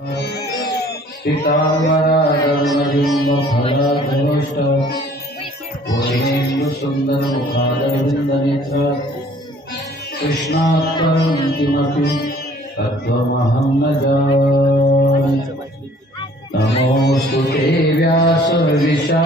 पीताम्बराधरमफलधनुष्ट पूर्णेन्दुसुन्दरमुखारविन्दनेत्र कृष्णात् परं किमपि तत्त्वमहं न जाने। नमोऽस्तु ते व्यासविशालबुद्धि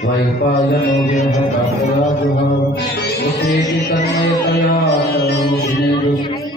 द्वैपायनो व्यवहाराजुहावुत्तेति तन्मयतया तनोभिनेदु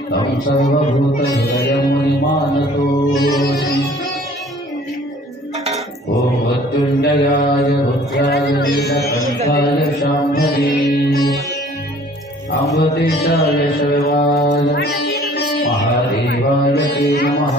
तं सर्वभूतहृदयं मुनिमानतोऽस्मि। ॐ मृत्युञ्जयाय रुद्राय नीलकण्ठाय शाम्भवी अमृतेशाय शैवाय महादेवाय ते नमः।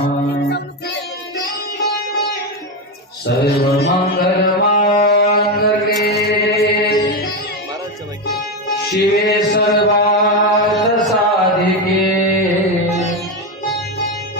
सर्वमङ्गलमाङ्गल्ये शिवे सर्वार्थसाधिके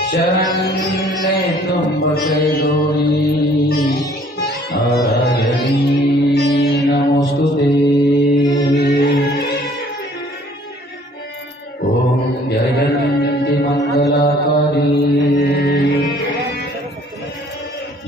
शरण्ये त्र्यम्बके गौरी नारायणी नमोस्तुते। ॐ जयन्ती मङ्गलाकारी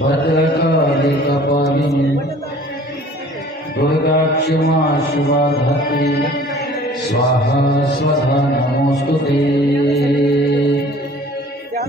भद्रकाली कपालिनी दुर्गा क्षमा शिवा धात्री स्वाहा स्वधा नमोस्तुते।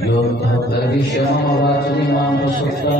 योद्धभविष्यमवाचनि मां प्रसुप्ता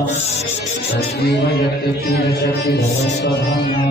सच्चैव यत्क्षीरशक्तिधरस्वधाम्ना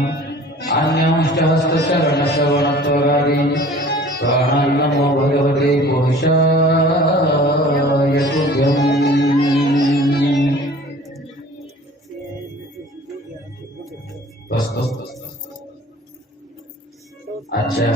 अन्यांष्टहस्तचरणश्रवणत्वगादि प्राणान्नमो भगवते पुरुषाय तुभ्यम्। अच्छा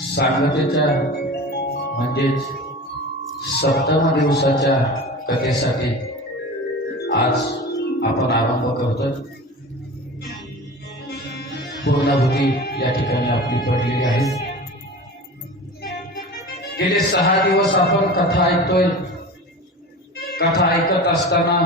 सांगतेच्या म्हणजेच सप्तम दिवसाच्या कथेसाठी आज आपण आरंभ करतोय। पूर्णाहुती या ठिकाणी आपली पडलेली आहे। गेले 6 दिवस आपण कथा ऐकतोय। कथा ऐकत असताना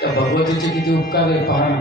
त्या भगवतीचे किती उपकार आहे पहा ना।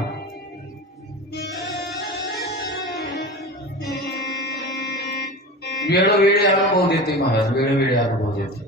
वेळोवेळी अनुभव देते महाराज, वेळोवेळी अनुभव देते।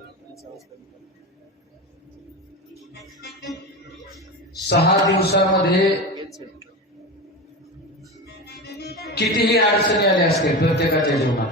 6 दिवसामध्ये कितीही अडचणी आल्या असतील प्रत्येकाच्या जीवनात।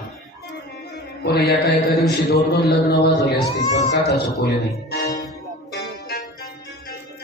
कोणी एका दिवशी 2-2 लग्न वाजवले असतील पण कथा चुकवली नाही।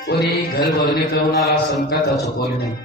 कोणी घर भरणी करून आला असेल कथा चुकवली नाही।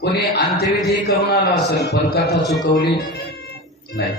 कोणी अंत्यविधी करून आला असेल पण कथा चुकवली नाही।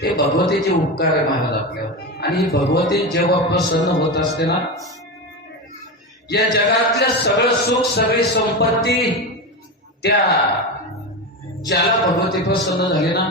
हे भगवतीचे उपकार आहे महाराज आपल्यावर। आणि भगवती जेव्हा प्रसन्न होत असते ना, या जगातलं सगळं सुख सगळी संपत्ती त्या ज्याला भगवती प्रसन्न झाली ना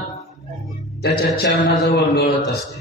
त्याच्या चरणाजवळ मिळत असते।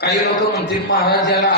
काही लोक म्हणतील महाराज याला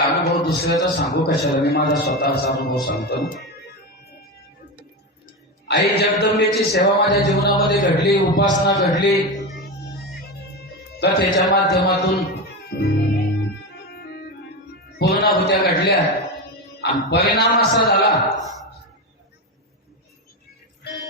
अनुभव दुसऱ्याचा सांगू कशाला, मी माझा स्वतःचा अनुभव सांगतो। आई जगदंबेची सेवा माझ्या जीवनामध्ये घडली, उपासना घडली, कथेच्या माध्यमातून पूर्णाहुत्या घडल्या आणि परिणाम असा झाला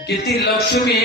की ती लक्ष्मी,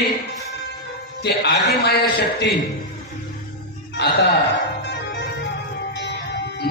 ती आदिमाया शक्ती आता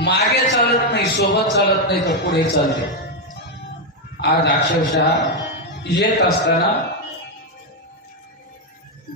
मागे चालत नाही, सोबत चालत नाही, तर पुढे चालते। आज अक्षरशः येत असताना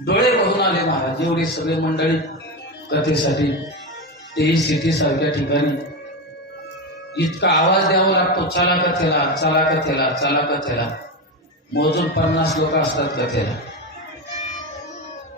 डोळे भरून आले महाराज। एवढी सगळी मंडळी कथेसाठी, तेही सिटी सारख्या ठिकाणी इतका आवाज द्यावा लागतो, चला कथेला, चला कथेला, चला कथेला। मोजून 50 लोक असतात कथेला,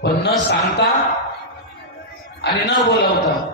पण न सांगता आणि न बोलावता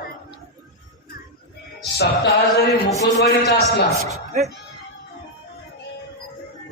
सप्ताह जरी मुकुंदवाडीचा असला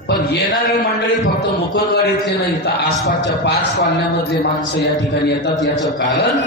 पण येणारी मंडळी फक्त मुकुंदवाडीतले नाही तर आसपासच्या 5 पालण्यामधले माणसं या ठिकाणी येतात. याचं कारण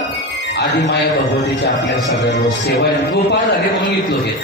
आदिमाया भगवतीची आपल्या सगळ्यांवर सेवा आहे. कृपा झाली म्हणून इथलो घेत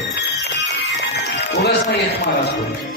उगाच नाही येत महाराज कोणी.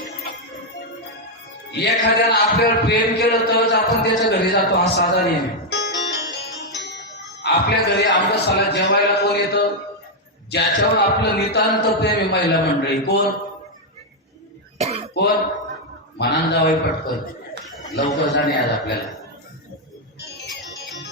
एखाद्यानं आपल्यावर प्रेम केलं तरच आपण त्याच्या घरी जातो, हा साधा नियम आहे. आपल्या घरी आमरसाला जेवायला कोण येतं? ज्याच्यावर आपलं नितांत प्रेम आहे. महिला मंडळी कोण कोण मनान जावई पटकन लवकर जाणे. आज आपल्याला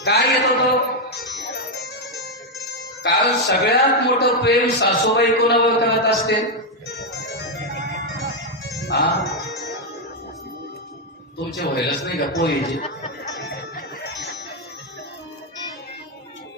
काय येत होतं? कारण सगळ्यात मोठं प्रेम सासूबाई कोणावर करत असते? हा तुमचे व्हायलाच नाही का पोरीचे?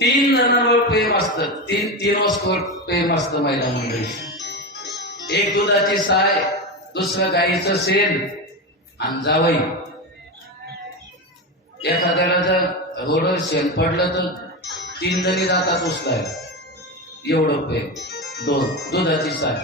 3 जणांवर प्रेम असतं. तीन वस्तूवर प्रेम असतं महिला मंडळी. एक दुधाची साय, दुसरं गाईचं शेण आणि जावई. एखाद्याला जर रोडवर शेण पडलं तर 3 जणी जातात उचलायला. एवढं प्रेम. 2 दुधाची साय.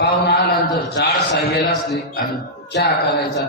पाहुणा आला जर जाड साह्याला असली आणि चहा करायचा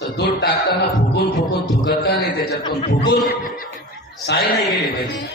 तर दूध टाकताना फुकून थुकत का नाही? त्याच्यातून फुकून साय नाही गेली पाहिजे.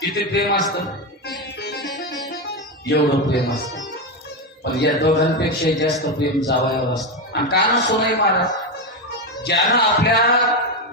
किती प्रेम असतं? एवढं प्रेम असतं. पण या दोघांपेक्षा जास्त प्रेम जावयावर असतं. आणि कारण सोनाई महाराज, ज्यानं आपल्या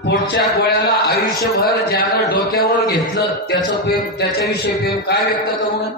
पोटच्या गोळ्याला आयुष्यभर ज्यानं डोक्यावर घेतलं त्याचं प्रेम, त्याच्याविषयी प्रेम काय व्यक्त करू नये?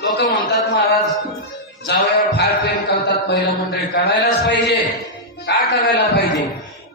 लोक म्हणतात महाराज जावयावर फार प्रेम करतात महिला मंडळी. करायलाच पाहिजे. का करायला पाहिजे?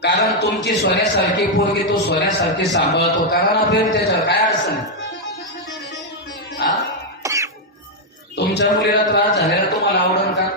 कारण तुमची सोन्यासारखी पोरगी तो सोन्यासारखी सांभाळतो. करा ना प्रेम त्याच्यावर, काय अडचण? तुमच्या मुलीला त्रास झालेला तुम्हाला आवडेल का?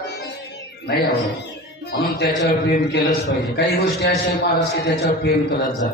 नाही आवडत. म्हणून त्याच्यावर प्रेम केलंच पाहिजे. काही गोष्टी अशा आहे महाराज की त्याच्यावर प्रेम करत जा.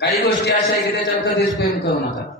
काही गोष्टी अशा आहे की त्याच्यावर कधीच प्रेम करू नका.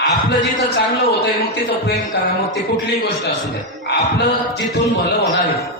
आपलं जिथं चांगलं होतंय मग तिथं प्रेम करा. मग ती कुठलीही गोष्ट असू द्या. आपलं जिथून भलं होणार आहे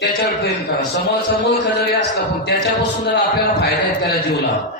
त्याच्यावर प्रेम करा. समोरचा मूर्ख जरी असला पण त्याच्यापासून जर आपल्याला फायदा आहे त्याला जीव लावा.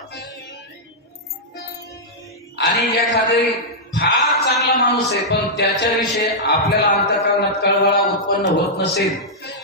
आणि एखादी फार चांगला माणूस आहे पण त्याच्याविषयी आपल्याला अंतःकरणात कळवळा उत्पन्न होत नसेल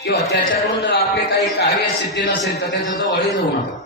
किंवा त्याच्याकडून जर आपले काही कार्यसिद्धी नसेल तर त्याच्या जवळ जाऊ नका.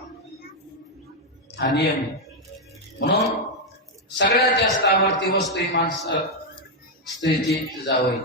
हा नियम. म्हणून सगळ्यात जास्त आवडती वस्तू ही माणसं स्त्रीची जावई.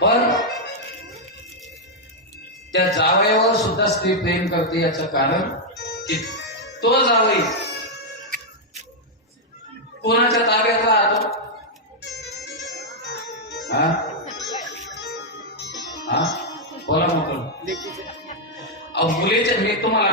पण त्या जावयावर सुद्धा स्त्री प्रेम करते. याचं कारण की तो जावई कोणाच्या ताब्यात राहतो? बोला मोकळ. मुलीच्या मी तुम्हाला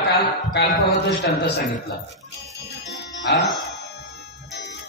काल परवा दृष्टांत सांगितला.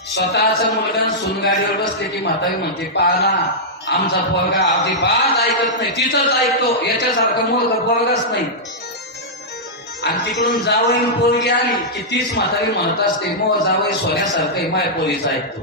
स्वतःचा मुलगा सून गाडीवर बसते की म्हातारी म्हणते पाहा आमचा पोरगा अजिबात ऐकत नाही, तिथंच ऐकतो. याच्यासारखा मुलगा पोरगाच नाही. आणि तिकडून जावई पोरगी आली की तीच म्हातारी म्हणत असते मग जावई सोन्यासारखं माय पोरीचं ऐकतो.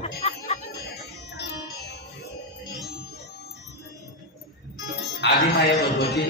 आदिमाया भगवती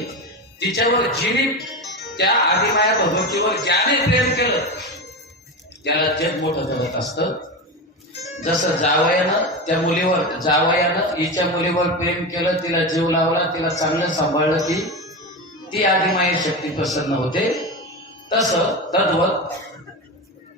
तिच्यावर जिने त्या आदिमाया भगवतीवर ज्याने प्रेम केलं त्याला जग मोठं करत असतं. जसं जावयानं हिच्या मुलीवर प्रेम केलं, तिला जीव लावला, तिला चांगलं सांभाळलं की ती आदिमाया शक्ती प्रसन्न होते. तसं तद्वत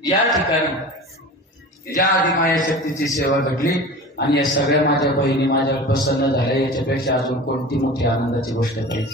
या ठिकाणी ज्या आदिमाया शक्तीची सेवा घडली आणि या सगळ्या माझ्या बहिणी माझ्यावर प्रसन्न झाल्या, याच्यापेक्षा अजून कोणती मोठी आनंदाची गोष्ट पाहिजे?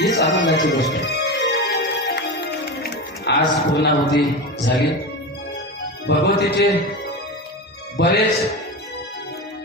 हीच आनंदाची गोष्ट आहे. आज पूर्णाहुती झाली. भगवतीचे बरेच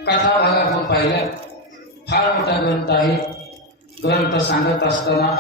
कथा भाग आपण पाहिल्या. फार मोठा ग्रंथ आहे. ग्रंथ सांगत असताना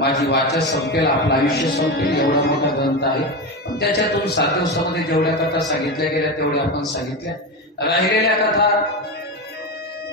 माझी वाचा संपेल, आपलं आयुष्य संपेल एवढा मोठा ग्रंथ आहे. पण त्याच्यातून 7 दिवसामध्ये जेवढ्या कथा सांगितल्या गेल्या तेवढ्या आपण सांगितल्या. राहिलेल्या कथा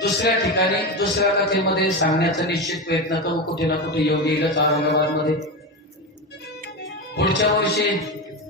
दुसऱ्या ठिकाणी दुसऱ्या कथेमध्ये सांगण्याचा निश्चित प्रयत्न करू. कुठे ना कुठे येऊन येईलच औरंगाबादमध्ये. पुढच्या वर्षी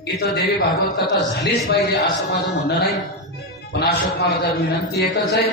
इथं देवी भागवत कथा झालीच पाहिजे असं माझं म्हणणं नाही. पण अशोक महाराजांची विनंती एकच आहे,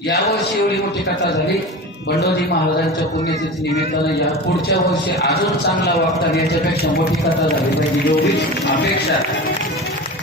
यावर्षी एवढी मोठी कथा झाली. बंडोजी महाराजांच्या पुण्यतिथी निमित्तानं या पुढच्या वर्षी अजून चांगला वागतात, याच्यापेक्षा मोठी कथा झाली पाहिजे एवढी अपेक्षा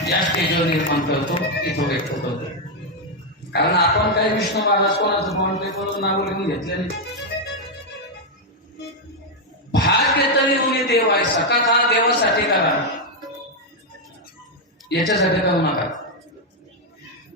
या स्टेजवर निर्माण करतो. इथं व्यक्त करतो. कारण आपण काही विष्णू महाराज कोणाचं पॉइंट नाव लिहून घेतलेले. भाग्य तरी उनी देव आहे, सकाळ हा देवासाठी करा, याच्यासाठी करू नका.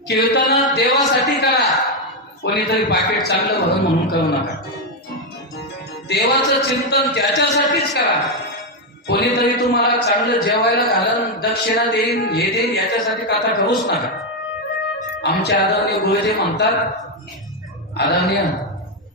कीर्तन देवासाठी करा, कोणीतरी पाकिट चांगलं भरून म्हणून करू नका. देवाचं चिंतन त्याच्यासाठीच करा. कोणीतरी तुम्हाला चांगलं जेवायला घालन, दक्षिणा देईन, हे देईन, याच्यासाठी कथा करूच नका. आमचे आदरणीय गुरुजी म्हणतात, आदरणीय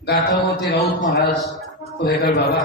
गाथामूर्ती राऊत महाराज कोहेकर बाबा,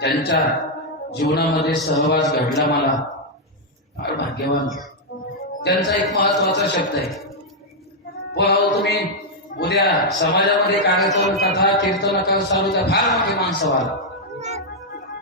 ज्यांच्या जीवनामध्ये सहवास घडला मला, फार भाग्यवान. त्यांचा एक महत्वाचा शब्द आहे, तुम्ही उद्या समाजामध्ये कार्यक्रम, कथा, कीर्तन चालू द्या, फार मोठी माणसं व्हा,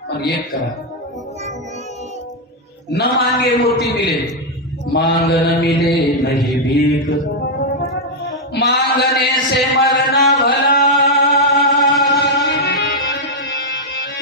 पण एक करा, न मांगे मोती मिले, मांगन मिले नहीं भीख, मांगने से मरना भला,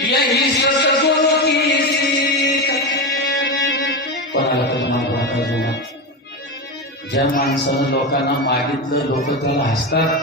यही सद्गुरु की सीख. कोणाला कधी मागू नका. ज्या माणसानं लोकांना मागितलं लोक त्याला हसतात,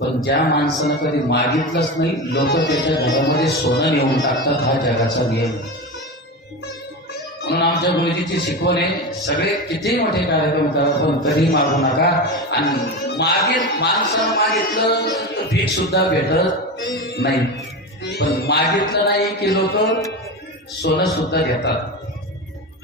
पण ज्या माणसानं कधी मागितलंच नाही लोक त्याच्या घरामध्ये सोनं नेऊन टाकतात. हा जगाचा नियम. म्हणून आमच्या गुरुजीची शिकवण आहे, सगळे किती मोठे कार्यक्रम करा पण कधी मागू नका. आणि माणसानं मागितलं तर भीक सुद्धा भेटत नाही, पण मागितलं नाही की लोक सोनं सुद्धा देतात.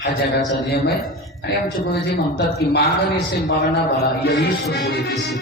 हा जगाचा नियम आहे. आणि आमचे गुरुजी म्हणतात की मागणे से मरणा भला, यही सद्गुरु की सीख.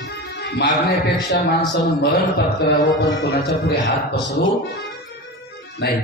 मागण्यापेक्षा माणसानं मरण पत्करावं, पण कोणाच्या पुढे हात पसरू नाही.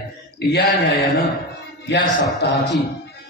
या न्यायानं या सप्ताहाची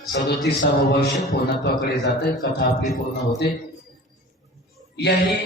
37वे वर्ष पूर्णत्वाकडे जाते. कथा आपली पूर्ण होते. याही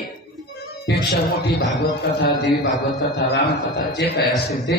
पेक्षा मोठी भागवत कथा, देवी भागवत कथा, रामकथा, जे काय असेल ते,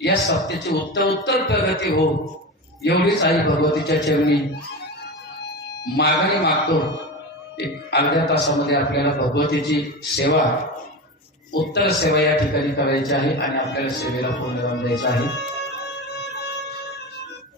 या सप्त्याची उत्तर प्रगती हो, एवढीच आई भगवतीच्या चरणी मागणी मागतो. एक अर्ध्या तासामध्ये आपल्याला भगवतीची सेवा, उत्तर सेवा या ठिकाणी करायची आहे आणि आपल्याला सेवेला पूर्ण द्यायचं आहे.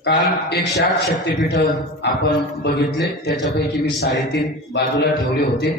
काल 108 शक्तिपीठ आपण बघितले, त्याच्यापैकी मी 3.5 बाजूला ठेवले होते.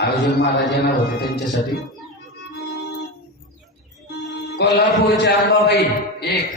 अर्जुन महाराज येणार होते त्यांच्यासाठी. कोल्हापूरची अंबाबाई 1,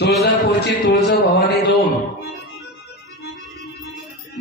तुळजापूरची तुळजाभवानी 2,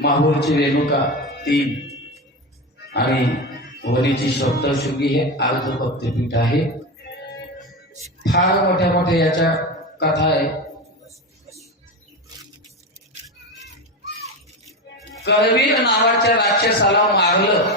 माहूरची रेणुका 3 आणि वणीची सप्तशृंगी हे अर्धभक्तिपीठ आहे. फार मोठ्या याच्या कथा आहे. करवीर नावाच्या राक्षसाला मारलं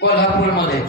कोल्हापूरमध्ये.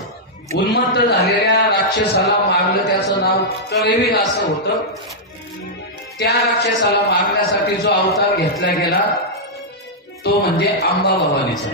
उन्मत्त झालेल्या राक्षसाला मारलं, त्याचं नाव करवीर असं होतं. त्या राक्षसाला मारण्यासाठी जो अवतार घेतला गेला तो म्हणजे अंबा भवानीचा.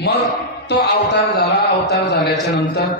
मग तो अवतार झाला. अवतार झाल्याच्या नंतर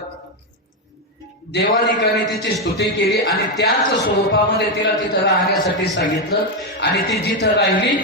देवादिकांनी तिची स्तुती केली आणि त्याच स्वरूपामध्ये तिला तिथं राहण्यासाठी सांगितलं. आणि ती जिथं राहिली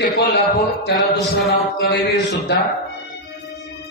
ते कोल्हापूर, त्याला दुसरं नाव करवीर सुद्धा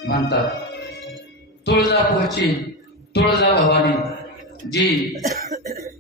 म्हणतात. तुळजापूरची तुळजाभवानी जी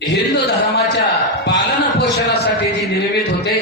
हिंदू धर्माच्या पालन पोषणासाठी जी निर्मित होते,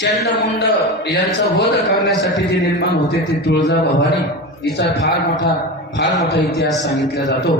चंडमुंड यांचा वध करण्यासाठी जी निर्माण होते, ती तुळजाभवानी. हिचा फार मोठा इतिहास सांगितला जातो.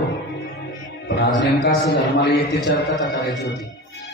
पण आज नेमका असं झालं, मला 1 ते 4 कथा करायची होती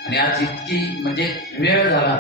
आणि आज इतकी म्हणजे वेळ झाला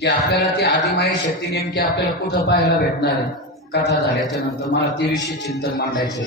की आपल्याला ती आदिमाई शक्ती नेमकी आपल्याला कुठं पाहायला भेटणार आहे. कथा झाल्याच्या नंतर मला ते विषयी चिंतन मांडायचंय,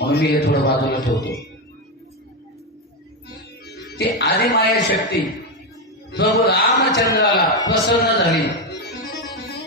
म्हणून मी हे थोडं बाजूला ठेवतो. ती आदिमाया शक्ती प्रभू रामचंद्राला प्रसन्न झाली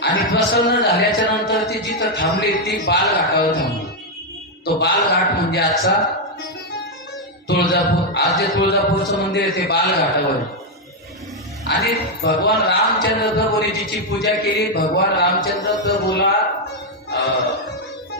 आणि प्रसन्न झाल्याच्या नंतर ती जिथं थांबली ती बालघाटावर थांबली. तो बालघाट म्हणजे आजचा तुळजापूर. आज जे तुळजापूरचं मंदिर आहे ते बालघाटावर. आणि भगवान रामचंद्र प्रभूने जिची पूजा केली, भगवान रामचंद्र प्रभूला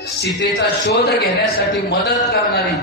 सीतेचा शोध घेण्यासाठी मदत करणारी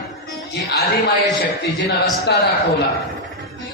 जी आदिमाया शक्ती, जिनं रस्ता दाखवला,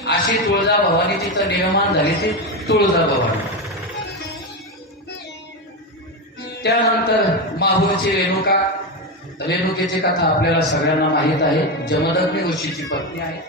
अशी तुळजाभवानी तिथं निर्माण झाली, ती तुळजाभवानी. त्यानंतर माहूरची रेणुका. रेणुकेची कथा आपल्याला सगळ्यांना माहीत आहे. जमदग्नी ऋषीची पत्नी आहे.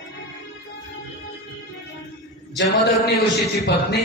जमदग्नी ऋषीची पत्नी,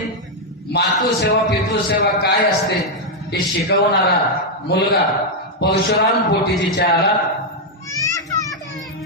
मातृसेवा पितृसेवा काय असते हे शिकवणारा मुलगा परशुराम पोटी तिच्या आला.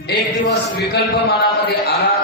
एक दिवस विकल्प मनामध्ये आला,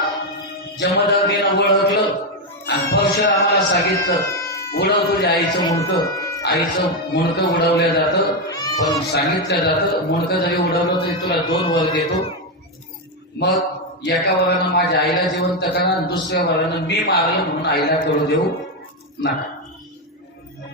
जमदग्नीनं ओळखलं आणि परशुरामाला सांगितलं, उडव तुझ्या आईचं मुंडकं. आईचं मुंडकं उडवलं जातं, पण सांगितलं जातं मुंडकं जरी उडवलं तरी तुला 2 वर देतो. मग एका वरानं माझ्या आईला जिवंत करा आणि दुसऱ्या वरानं मी मारलं म्हणून आईला कळू देऊ नका.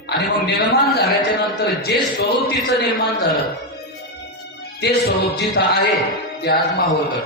आणि मग निर्माण झाल्याच्या नंतर जे स्वरूप तिचं निर्माण झालं ते स्वरूप जिथं आहे ते आज माहूरगड.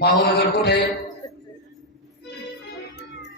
माहूरगड कुठे?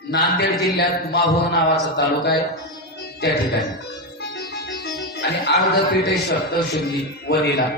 नांदेड जिल्ह्यात माहूर नावाचा तालुका आहे त्या ठिकाणी. आणि अर्धपीठेश्वर तळशुंदी वणीला.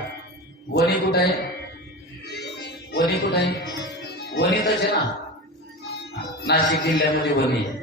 वणी कुठं आहे? वणी कुठं आहे? वणीतच आहे ना, नाशिक जिल्ह्यामध्ये वणी आहे.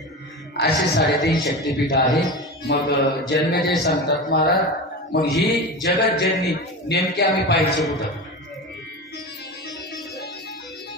असे 3.5 शक्तिपीठ आहे. मग जन्मजय सांगतात महाराज, मग ही जगत जननी नेमकी आम्ही पाहिजे कुठं?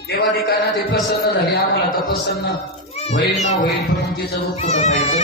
देवाधिकांना ते प्रसन्न झाले, आम्हाला तर प्रसन्न होईल ना होईल, पण तिचं रूप कुठं पाहिजे?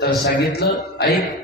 तर सांगितलं, ऐक,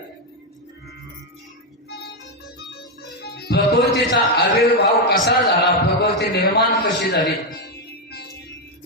प्रकृतीचा आविर्भाव कसा झाला, प्रकृती निर्माण कशी झाली?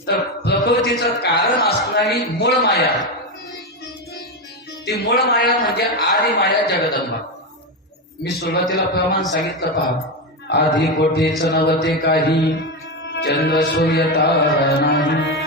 तर प्रकृतीचं कारण असणारी मूळ माया, ती मूळ माया म्हणजे आदी माया जगदंबा. मी सुरुवातीला प्रमाण सांगितलं पहा, आधी कोठेच नव्हते काही, चंद्र सूर्य तारा नाही,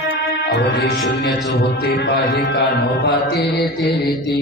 अवधी शून्यच होते पाहे कान्होबा तेरे तेरे ते,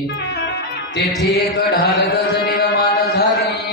तेथे एक ढाल गज निर्माण झाली,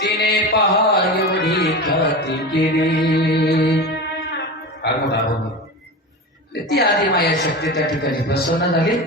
तिने पहा एवढी ख्याती केली. ती आदिमाया शक्ती त्या ठिकाणी प्रसन्न झाली.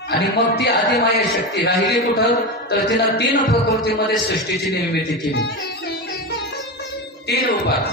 आणि मग ती आदिमाया शक्ती राहिली कुठं? तर तिनं 3 प्रकृतीमध्ये सृष्टीची निर्मिती केली. 3 रूपात.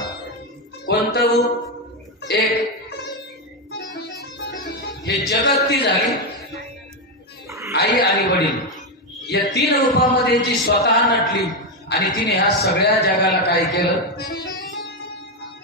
कोणतं रूप? एक, हे जगत ती झाली, आई आणि वडील या 3 रूपामध्ये जी स्वतः नटली आणि तिने ह्या सगळ्या जगाला काय केलं?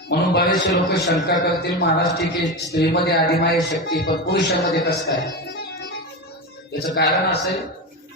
म्हणून बरेचसे लोक शंका करतील, महाराज ठीक आहे, स्त्रीमध्ये आदिमाया शक्ती, पण पुरुषामध्ये कसं काय? याचं कारण असेल,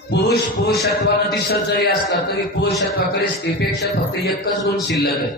पुरुष पुरुषत्वानं दिसत जरी असला तरी पुरुषत्वाकडे स्त्रीपेक्षा फक्त एकच गुण शिल्लक आहे.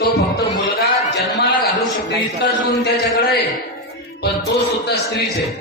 तो फक्त मुलगा जन्माला घालू शकतो इतकाच गुण त्याच्याकडे आहे, पण तो सुद्धा स्त्रीच आहे.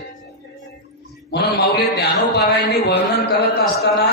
म्हणून माऊली ज्ञानोबारायांनी वर्णन करत असताना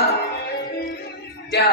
त्या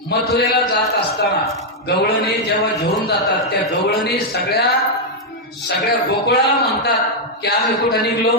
मथुरेला जात असताना गवळणी जेव्हा घेऊन जातात, त्या गवळणी सगळ्या गोकुळाला म्हणतात की आम्ही कुठं निघलो?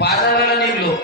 बाजाराला निघलो,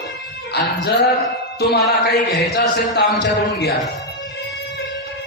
आणि जर तुम्हाला काही घ्यायचं असेल तर आमच्याकडून घ्या.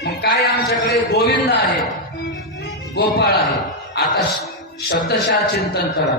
मग काय? आमच्याकडे गोविंद आहे, गोपाळ आहे. आता शब्दशः चिंतन करा.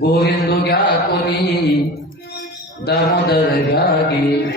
गोविंद घ्या कोणी, दामोदर घ्या गे,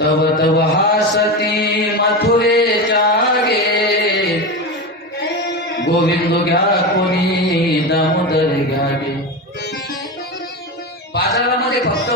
तव तव हासती मथुरे जागे. गोविंद घ्या कोणी, दामोदर घ्या गे. बाजारामध्ये फक्त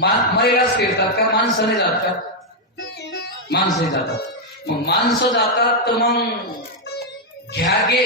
महिलाच फिरतात का? माणसं नाही जात का? माणसं जातात. मग माणसं जातात तर मग घ्या गे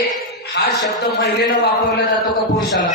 हा शब्द महिलेला वापरला जातो का पुरुषाला?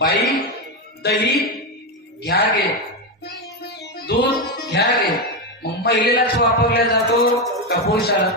बाई दही घ्या गे, दूध घ्या गे, मग महिलेलाच वापरला जातो का पुरुषाला?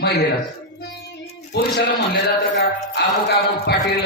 महिलेलाच. पुरुषाला म्हणलं जातं का अमुक अमुक पाटील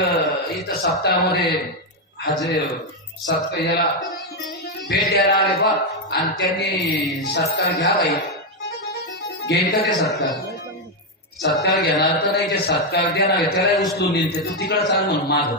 इथं सप्ताहामध्ये हजर याला भेट द्यायला आले बा, आणि त्यांनी सत्कार घ्या बाई. घेईन का ते सत्कार? सत्कार घेणार तर नाही, जे सत्कार देणार त्याला उचलून येईल, ते तू तिकडं चाल म्हणून माग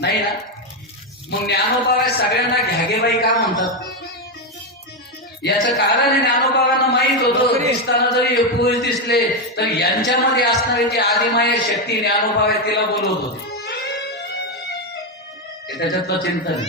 नाही ना. मग ज्ञानोबा सगळ्यांना घ्यागेबाई का म्हणतात? याचं कारण आहे, ज्ञानोबाबांना माहित होतं दिसताना जरी पुरुष दिसले तर यांच्यामध्ये असणारी जी आदिमाया शक्ती ज्ञानोबाबा तिला बोलवत होते. त्याच्यातलं चिंतन.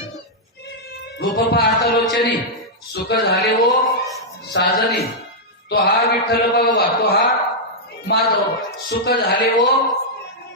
रूप पाहता लोचनी, सुख झाले हो साजनी, तो हा विठ्ठल भगवा, तो हा माधव, सुख झाले हो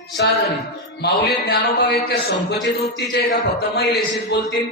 साजनी. माऊली ज्ञानोबा इतक्या संकुचित वृत्तीचे का फक्त महिलेशीच बोलतील?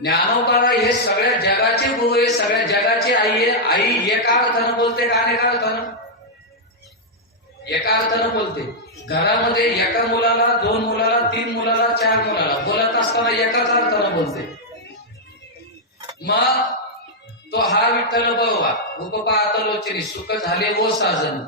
ज्ञानोबाला हे सगळ्या जगाचे गुरु आहे, सगळ्या जगाची आई आहे. आई एका अर्थानं बोलते का अनेका अर्थानं? एका अर्थानं बोलते. घरामध्ये एका मुलाला, 2 मुलाला, 3 मुलाला, 4 मुलाला बोलत असताना एकाच अर्थानं बोलते. मग तो हा विठ्ठल बळवा उपपात लोचनी सुख झाले वो साजन.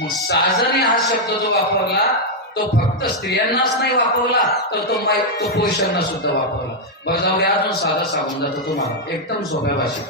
मग साजने हा शब्द जो वापरला तो फक्त स्त्रियांनाच नाही वापरला, तर तो पुरुषांना सुद्धा वापरला. बरं जाऊ द्या, अजून साधं सांगून जातो तुम्हाला एकदम सोप्या भाषेत.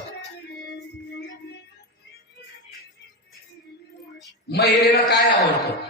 महिलेला काय आवडतं?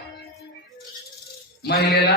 महिलेला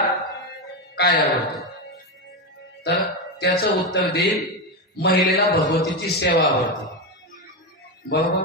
काय आवडतं? तर त्याचं उत्तर देईल, महिलेला भगवतीची सेवा आवडते. बरोबर,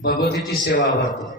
भगवतीची सेवा आवडते.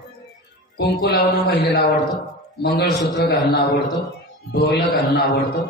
कुंकू लावणं महिलेला आवडतं, मंगळसूत्र घालणं आवडतं, डोरलं घालणं आवडतं.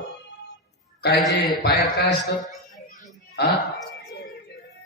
काय जे पायात काय असतं? हा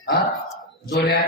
हा जोड्या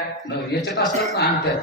याच्यात असतात ना, अंगठ्यात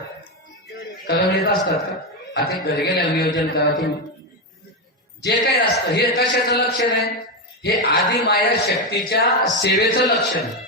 करवलीत असतात का? आता घरी गेल्या नियोजन करा तुम्ही. जे काही असतं हे कशाचं लक्षण आहे? हे आदि माया शक्तीच्या सेवेचं लक्षण आहे.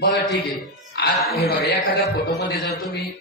बघा ठीक आहे, आज हे बघा एखाद्या फोटोमध्ये जर तुम्ही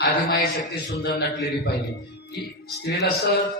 आदि माया शक्ती सुंदर नटलेली पाहिली की स्त्रीला असं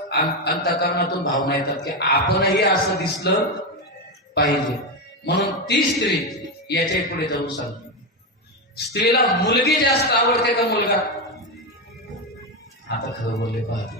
अंतःकरणातून भावना येतात की आपणही असं दिसलं पाहिजे. म्हणून ती स्त्री याच्या पुढे जाऊन सांगते, स्त्रीला मुलगी जास्त आवडते का मुलगा? आता खरं बोलले पाहते.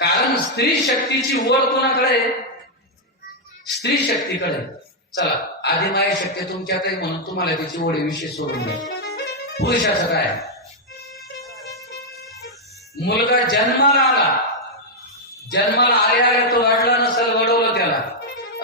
कारण स्त्री शक्तीची ओढ कोणाकडे? स्त्री शक्तीकडे. चला, आदि माया शक्ती तुमच्यात आहे म्हणून तुम्हाला त्याची ओढ विषय सोडून द्या. पुरुषाचं काय? मुलगा जन्माला आल्या तो रडला नसेल, रडवलं त्याला.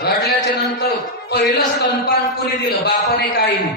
रडल्याच्या नंतर पहिलं स्तनपान कोणी दिलं? बापाने का आईने?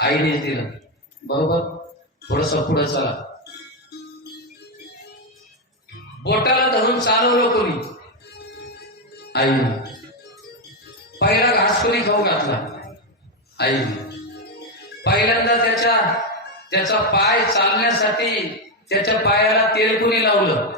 आईने दिलं. बरोबर. थोडस पुढे चला. बोटाला धरून चालवलं कोणी? आईने. पहिला घास कोणी खाऊ घातला? आईने. पहिल्यांदा त्याचा पाय चालण्यासाठी त्याच्या पायाला तेल कोणी लावलं?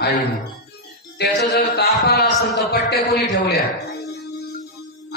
आईने. त्याचं जर ताप आला असेल तर पट्ट्या कोणी ठेवल्या?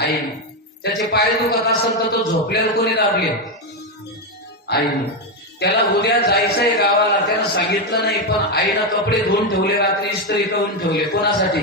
आईने. त्याचे पाय दुखत असेल तर तो झोपल्यावर कोणी दाबले? आईने. त्याला उद्या जायचंय गावाला, त्यानं सांगितलं नाही पण आईनं कपडे धुवून ठेवले, रात्री इस्त्री करून ठेवले. कोणासाठी?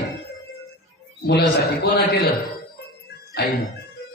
मुलासाठी. कोणा केलं? आईने.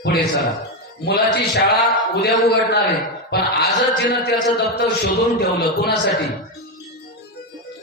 पुढे चला. मुलाची शाळा उद्या उघडणार आहे पण आजच तिनं त्याचं दप्तर शोधून ठेवलं. कोणासाठी?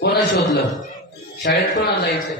कोणा शोधलं? शाळेत कोणाला जायचंय?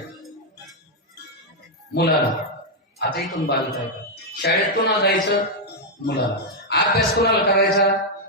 मुलाला. आता इथून बाजूत आहे का? शाळेत कोणाला जायचं? मुलाला. अभ्यास कोणाला करायचा?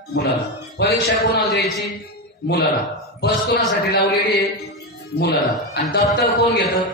मुलाला. परीक्षा कोणाला द्यायची? मुलाला. बस कोणासाठी लावलेली आहे? मुलाला. आणि दप्तर कोण घेतं?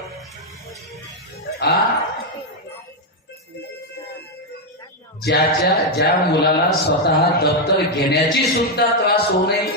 ज्या मुलाला स्वतः दप्तर घेण्याची सुद्धा त्रास होऊ नये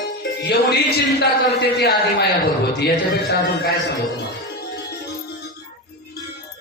एवढी चिंता करते ती आदिमाया भगवती. याच्यापेक्षा अजून काय सांगू तुम्हाला?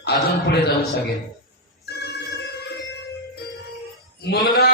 अजून पुढे जाऊन सांगेल. मुलगा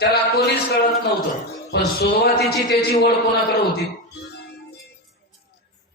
त्याला कोणीच कळत नव्हतं पण सुरुवातीची त्याची ओढ कोणाकडे होती?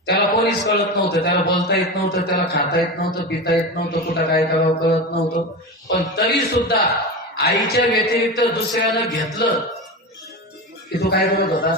त्याला कोणीच कळत नव्हतं. त्याला बोलता येत नव्हतं, त्याला खाता येत नव्हतं, पिता येत नव्हतं, कुठं काय करावं कळत नव्हतं. पण तरी सुद्धा आईच्या व्यतिरिक्त दुसऱ्यानं घेतलं की तो काय करत होता?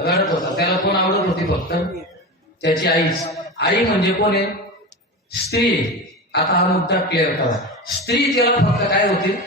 रडत होता. त्याला कोण आवडत होती? फक्त त्याची आईच. आई म्हणजे कोण आहे? स्त्री. आता हा मुद्दा क्लिअर करा. स्त्री त्याला फक्त काय होती?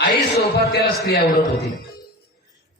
आई स्वरूपात त्याला स्त्री आवडत होती.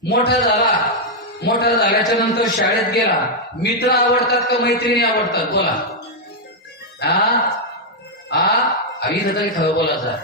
मोठा झाल्याच्या नंतर शाळेत गेला. मित्र आवडतात का मैत्रिणी आवडतात? बोला. इथं तरी खरं बोलायचं.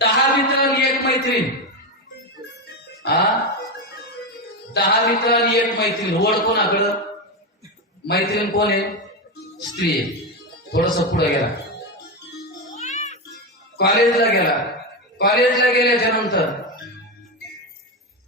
10 मित्र आणि 1 मैत्रीण. 10 मित्र आणि 1 मैत्रीण. ओढ कोणाकडं? मैत्रीण कोण आहे? स्त्री आहे. थोडस पुढे गेला. कॉलेजला गेल्याच्या नंतर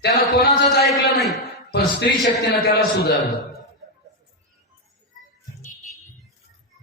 त्याला कोणाचंच ऐकलं नाही पण स्त्री शक्तीनं त्याला सुधारलं.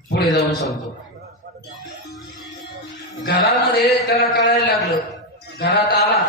पुढे जाऊन सांगतो. घरामध्ये त्याला कळायला लागलं. घरात आला.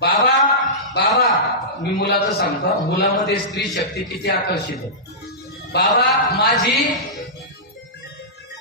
बाबा मी मुलाचं सांगतो. मुलामध्ये स्त्री शक्ती किती आकर्षित आहे. बाबा माझी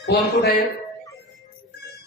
कोण कुठे आहे,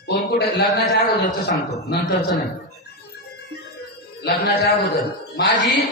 कोण कुठे, लग्नाच्या अगोदरच सांगतो, नंतरच नाही. लग्नाच्या अगोदर माझी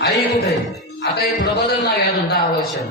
आई कुठे आहे. आता हे थोडं बदलणार आहे अजून 10 वर्षांनी.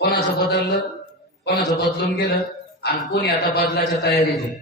कोणाचं बदललं, कोणाचं बदलून गेलं, आणि कोणी आता बदलाच्या तयारीत आहे.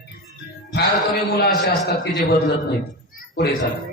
फार कमी मुलं असे असतात की जे बदलत नाहीत, पुढे चालत.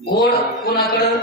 ओढ कुणाकडं,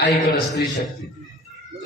आईकडं, स्त्री शक्ती.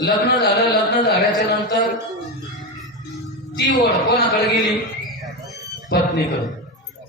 लग्न झालं, लग्न झाल्याच्या नंतर ती ओढ कोणाकडे गेली, पत्नीकडे.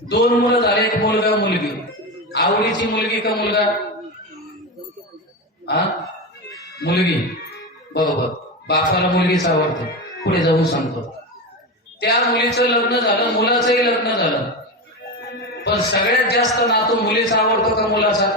2 मुलं झाले, एक मुलगा मुलगी. आवडीची मुलगी का मुलगा, मुलगी, बरोबर. बापाला मुलगीच आवडते, पुढे जाऊन सांगतो. त्या मुलीचं लग्न झालं, मुलाचंही लग्न झालं, पण सगळ्यात जास्त नातू मुलीचा आवडतो का मुलाचा.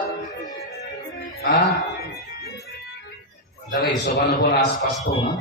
जरा हिशोबानं बोल, आसपास पाहू ना,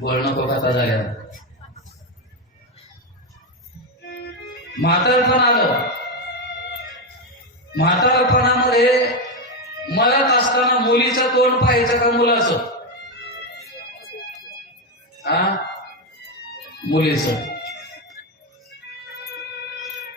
बोल नको कथा झाल्या. म्हातारपण आलं, म्हातारपणामध्ये मरत असताना मुलीचं तोंड पाहायचं का मुलाचं, मुलीचं.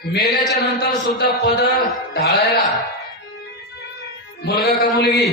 मेल्याच्या नंतर सुद्धा पदर ढाळायला मुलगा का मुलगी.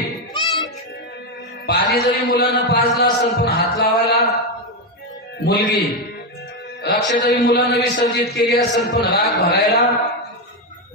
पाणी जरी मुलांना पाजलं असेल पण हात लावायला मुलगी. रक्षा जरी मुलांना विसर्जित केली असेल पण राग भरायला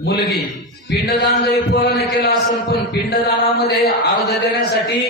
मुलगी. पिंडदान जरी पोराने केलं असेल पण पिंडदानामध्ये अर्ध देण्यासाठी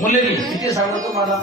मुलगी. किती सांगू तुम्हाला,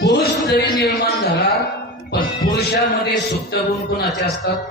पुरुष जरी निर्माण झाला पण पुरुषामध्ये सुप्त गुण कोणाचे असतात,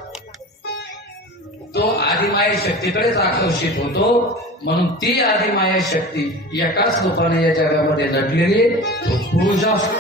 तो आदिमाया शक्तीकडेच आकर्षित होतो. म्हणून ती आदिमाया शक्ती एकाच रूपाने या जगामध्ये नटलेली, तो पुरुष असो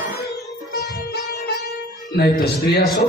नाही तर स्त्री असो,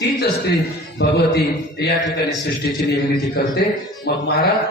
तीच स्त्री भगवती या ठिकाणी सृष्टीची निर्मिती करते. मग महाराज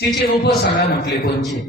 तिचे रूप सांगा म्हटले कोणची,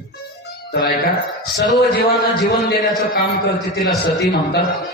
तर ऐका. सर्व जीवांना जीवन देण्याचं काम करते, तिला सती म्हणतात,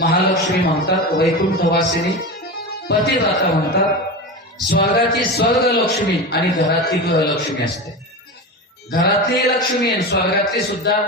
महालक्ष्मी म्हणतात, वैकुंठवासिनी, पतिव्रता म्हणतात. स्वर्गाची स्वर्गलक्ष्मी आणि घरातली गृहलक्ष्मी असते. घरातली लक्ष्मी आणि स्वर्गातली सुद्धा,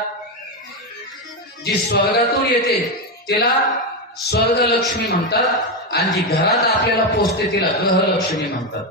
जी स्वर्गातून येते तिला स्वर्गलक्ष्मी म्हणतात, आणि जी घरात आपल्याला पोचते तिला गृहलक्ष्मी म्हणतात.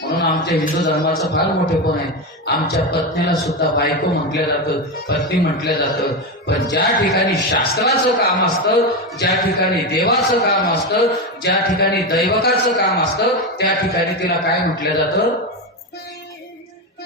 म्हणून आमच्या हिंदू धर्माचं फार मोठेपण आहे. आमच्या पत्नीला सुद्धा बायको म्हटलं जातं, पत्नी म्हटलं जातं. पण ज्या ठिकाणी शास्त्राचं काम असतं, ज्या ठिकाणी देवाचं काम असतं, ज्या ठिकाणी दैवकाचं काम असतं, त्या ठिकाणी तिला काय म्हटलं जातं,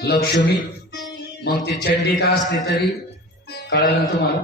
लक्ष्मी. मग ती चंडिका असली तरी, कळलं ना तुम्हाला,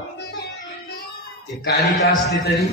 ती कालिका असली तरी.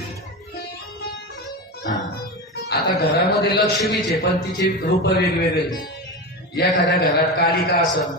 आता घरामध्ये लक्ष्मीच आहे पण तिचे रूप वेगवेगळे. एखाद्या घरात कालिका असेल,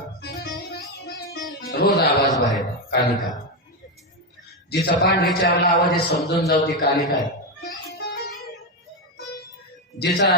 रोज आवाज बाहेर कालिका. जिचा पांढरीच्या आवाज आहे समजून जाऊ ती कालिका आहे. जिचा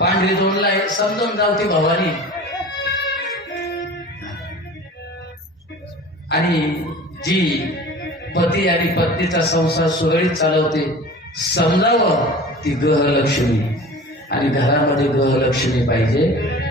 पांढरी दोनला आहे समजून जाऊ ती भवानी. आणि जी पती आणि पत्नीचा संसार सुरळीत चालवते समजावं ती गृहलक्ष्मी. आणि घरामध्ये गृहलक्ष्मी पाहिजे.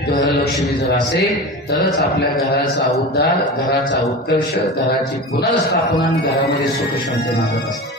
गृहलक्ष्मी जर असेल तरच आपल्या घराचा उद्धार, घराचा उत्कर्ष, घराची पुनर्स्थापना, घरामध्ये सुख शांती मागत असते.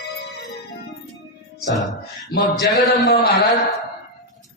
चला मग जगदंबा महाराज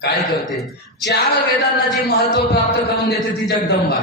काय करते, 4 वेदांना जी महत्व प्राप्त करून देते ती जगदंबा.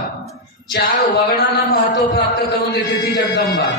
4 वर्णांना महत्व प्राप्त करून देते ती जगदंबा.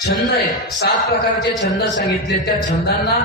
छंद आहे, 7 प्रकारचे छंद सांगितले. त्या छंदांना,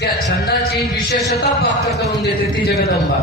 त्या छंदाची विशेषता प्राप्त करून देते ती जगदंबा.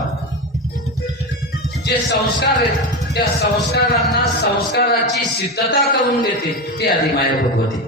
जे संस्कार आहेत त्या संस्कारांना संस्काराची सिद्धता करून देते ती आदिमाया भगवती.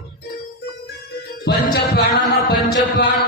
पंचप्राणांना पंचप्राण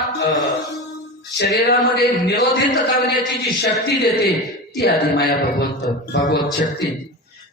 शरीरामध्ये निरोधित करण्याची जी शक्ती देते ती आदिमाया भगवत शक्ती.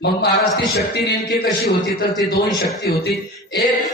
मग महाराज ती शक्ती नेमकी कशी होती, तर ती 2 शक्ती होती. एक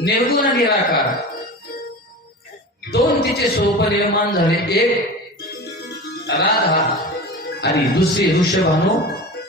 निर्गुण निराकार, 2 तिचे स्वरूप निर्माण झाले. एक राधा आणि दुसरी ऋषभानू.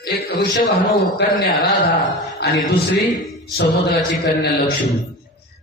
एक ऋषभानू कन्या राधा आणि दुसरी समुद्राची कन्या लक्ष्मी.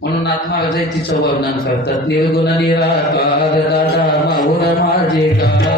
म्हणून आत्माहृदय तिचं वर्णन करतात. निर्गुण निराकार दादा माहुर माझे का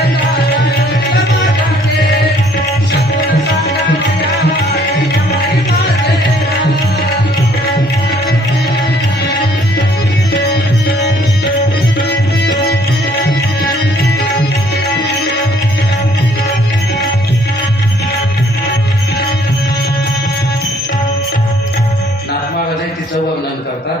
वर्णन करतात.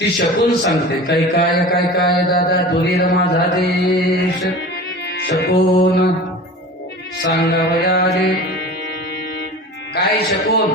ती शकून सांगते, काय काय दादा दुरीर माझा देश, शकून सांगावया रे. काय शकून?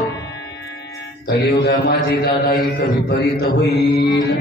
कलियुगा माझी दादा एक विपरीत होईल,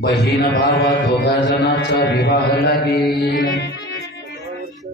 बहीण भावा दोघा जणांचा विवाह लागेल.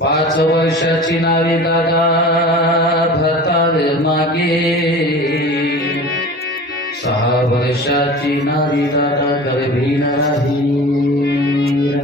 5 वर्षाची नारी दादा भरतावे मागे, 6 वर्षाची नारी दादा गर्भीण राहील.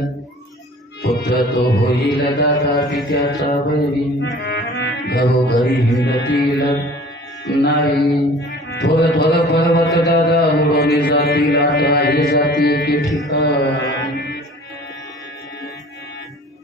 पुत्र तो होईल दादा पित्याचा बैरी, घरोघरी हिंडतील नाही. थोर पर्वत दादा उडवले जातील, आता हे जाती एके ठिकाण.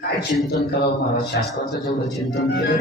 काय चिंतन करावं महाराज, शास्त्राचं जेवढं चिंतन केलं.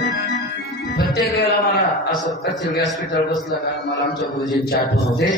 प्रत्येक वेळेला मला असं कच्चे व्यासपीठावर बसलं का मला आमच्या गुरुजींची आठवण होते.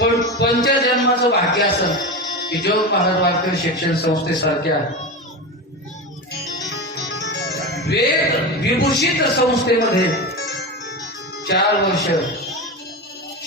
पण पंचजन्माचं भाग्य असं की जो महाराज वारकरी शिक्षण संस्थेसारख्या वेद विभूषित संस्थेमध्ये 4 वर्ष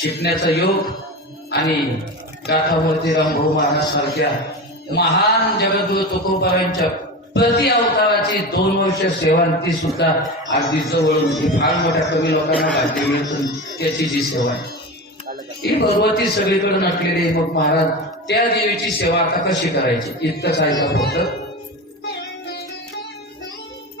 शिकण्याचा योग आणि गाथामूर्ती रामभाऊ महाराज सारख्या महान जगद्गुरु तुकोबारांच्या प्रति अवताराची 2 वर्ष सेवा, ती सुद्धा अगदी जवळून, फार मोठ्या कमी लोकांना भाग्य मिळून त्याची जी सेवा आहे ही भगवती सगळीकडे नटलेली. मग महाराज त्या देवीची सेवा आता कशी करायची इतकंच आहे का फक्त?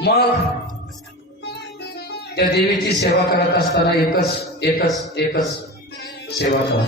मग त्या देवीची सेवा करत असताना एकच सेवा करा,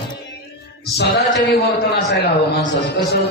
सदाचारी वर्तन असायला हवं माणसाचं. कसं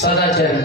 सदाचारी?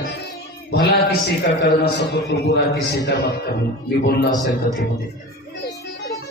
भला किसी का करणं सको तो बुरा किसी का मत करणं, मी बोललो असेल कथेमध्ये.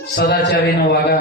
सदाचारीनं वागा.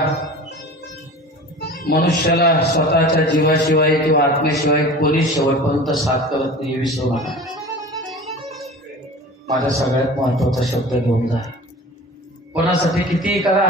मनुष्याला स्वतःच्या जीवाशिवाय किंवा आत्मेशिवाय कोणी शेवटपर्यंत साथ करत नाही, विसरू नका. माझा सगळ्यात महत्वाचा शब्द घेऊन जा. कोणासाठी किती करा,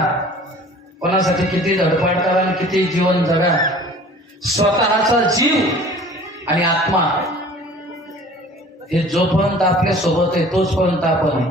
कोणासाठी किती धडपड करा आणि किती जीवन जगा, स्वतःचा जीव आणि आत्मा हे जोपर्यंत आपल्या सोबत आहे तोचपर्यंत आपण आहे.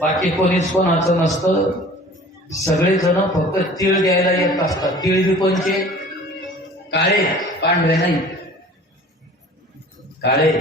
बाकी कोणीच कोणाचं नसतं. सगळेजण फक्त तीळ द्यायला येत असतात. तीळ बी कोणचे? काळे, पांढरे नाही, काळे.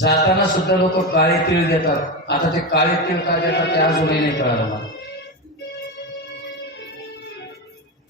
जाताना सुद्धा लोक काळे तीळ देतात. आता ते काळे तीळ का देतात ते अजूनही नाही कळालं मला.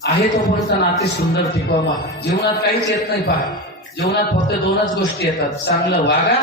आहे तोपर्यंत नाते सुंदर टिकवा. जीवनात काहीच येत नाही. पहा, जीवनात फक्त 2च गोष्टी येतात, चांगलं वागा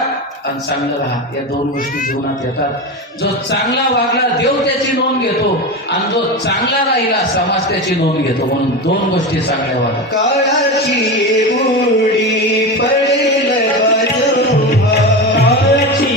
आणि चांगलं राहा. या 2 गोष्टी जीवनात येतात. जो चांगला वागला देव त्याची नोंद घेतो आणि जो चांगला राहिला समाज त्याची नोंद घेतो. म्हणून 2 गोष्टी चांगल्या वागा. काळाची बुडी पडेल बाजूला, काळाची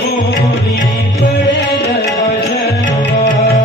बुडी पडेल बाजूला,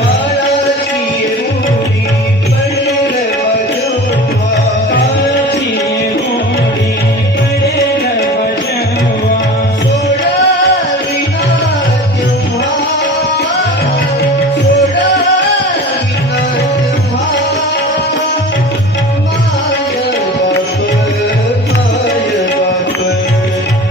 काळाची बुडी पडेल बाजूला, काळाची बुडी पडेल बाजूला. सोडा विना तेव्हा, सोडा विना तेव्हा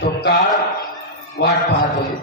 तो काळ वाट पाहतोय.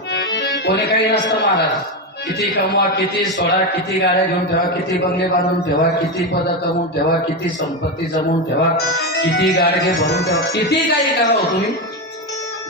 कोणी काही नसतं महाराज, किती कमवा, किती सोडा, किती गाड्या घेऊन ठेवा, किती बंगले बांधून ठेवा, किती पद कमवून ठेवा, किती संपत्ती जमवून ठेवा, किती गाडगे भरून ठेवा, किती काही करा हो तुम्ही.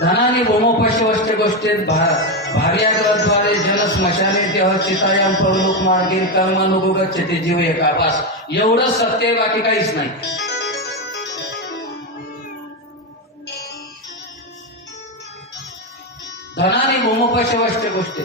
धनाने भूमोपश्यवश्च गोष्टीत भार्याद्वारे जल स्मशाने देह चितायाम परलोक मार्गे कर्मानुगच्छते जीव एका. बस एवढं सत्य आहे, बाकी काहीच नाही. धनाने भूमोपश्यवश्च गोष्टी,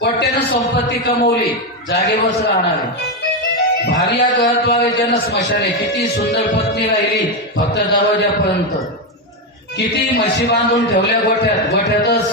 कोट्यानं संपत्ती कमवली, जागेवरच राहणार आहे. भार्या गृहाद्वारे जन स्मशाने, किती सुंदर पत्नी राहिली फक्त दरवाजापर्यंत, किती म्हशी बांधून ठेवल्या गोठ्यातच,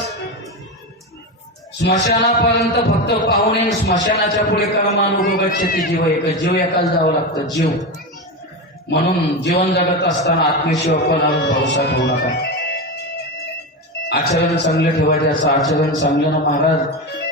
स्मशानापर्यंत फक्त पाहुणे, स्मशानाच्या पुढे कर्मानुगच्छते जीव एक. जीव एकाला जावं लागतं, जीव. म्हणून जीवन जगत असताना आत्मशिवाय कोणावर भरोसा ठेवू नका. आचरण चांगलं ठेवायचं, असं आचरण चांगलं ना महाराज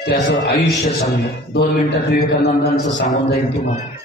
त्याचं आयुष्य चांगलं. 2 मिनिटात विवेकानंदांचं सांगून जाईल तुम्हाला.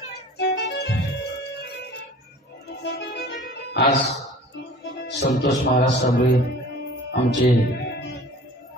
आज संतोष महाराज सगळे, आमचे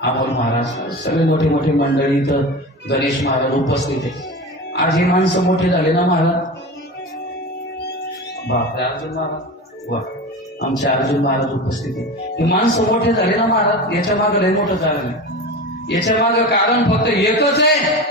अमोल महाराज, सगळे मोठे मोठे मंडळी, इथं गणेश महाराज उपस्थित आहे. आज ही माणसं मोठे झाले ना महाराज. बापरे, अर्जुन महाराज, वा, आमचे अर्जुन महाराज उपस्थित आहे. हे माणसं मोठे झाले ना महाराज, याच्या मागे लय मोठं कारण आहे. याच्या मागे कारण फक्त एकच आहे,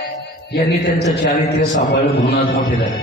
यांनी त्यांचं चारित्र्य सांभाळून म्हणूनच मोठे झाले.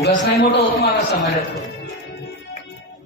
उगाच नाही मोठं होत महाराज समाजात.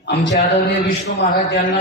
आमचे आदरणीय विष्णू महाराज यांना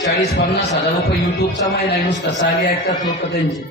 40-50 हजार रुपये युट्यूबचा महिना आहे नुसता. साली ऐकतात लोक त्यांचे.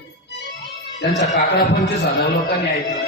त्यांचा काकडा 25,000 लोकांनी ऐकला.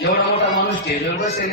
एवढा मोठा माणूस स्टेजवर बसेल,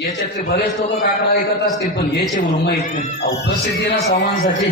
याच्यातले बरेच लोक काकडा ऐकत असतील, पण याचे म्हणून माहित नाही. प्रसिद्धी ना समाजाची.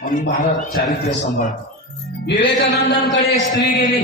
म्हणून महाराज चारित्र्य सांभाळ. विवेकानंदांकडे एक स्त्री गेली,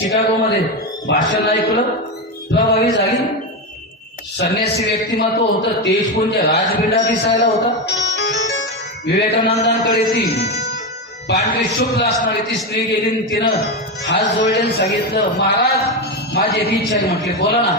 शिकागोमध्ये भाषण ऐकलं, प्रभावी झाली. संन्यासी व्यक्तिमत्व होतं, तेजपुंज राजबिंडा दिसायला होता. विवेकानंदांकडे ती पांढरी शुभ्र असणारी ती स्त्री गेली, तिनं हात जोडले, सांगितलं, महाराज माझी एक इच्छा आहे. म्हटले, बोला ना.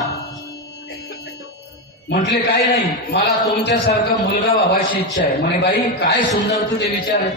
म्हटले, काही नाही, मला तुमच्यासारखा मुलगा व्हावाची इच्छा आहे. म्हणे, बाई काय सुंदर तुझे विचार आहे,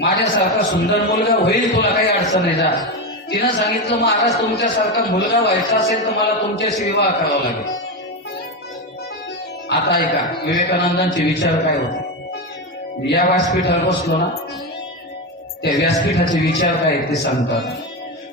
माझ्यासारखा सुंदर मुलगा होईल, तुला काही अडचण नाही जा. तिनं सांगितलं, महाराज तुमच्यासारखा मुलगा व्हायचा असेल तर मला तुमच्याशी विवाह करावा लागेल. आता ऐका विवेकानंदांचे विचार काय होते. या व्यासपीठावर बसलो ना, त्या व्यासपीठाचे विचार काय ते सांगतात.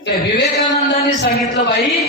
त्या विवेकानंदांनी सांगितलं, बाई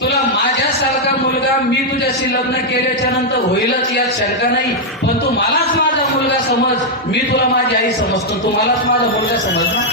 तुला माझ्यासारखा मुलगा मी तुझ्याशी लग्न केल्याच्या नंतर होईलच यात शंका नाही, पण तू मलाच माझा मुलगा समज, मी तुला माझी आई समजतो, तू मलाच माझा मुलगा समज ना.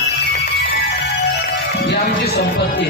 ही आमची संपत्ती.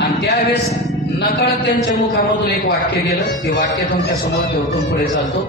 आणि त्यावेळेस नकळत त्यांच्या मुखामधून एक वाक्य गेलं, ते वाक्य तुमच्या समोर ठेवतो, पुढे चालतो.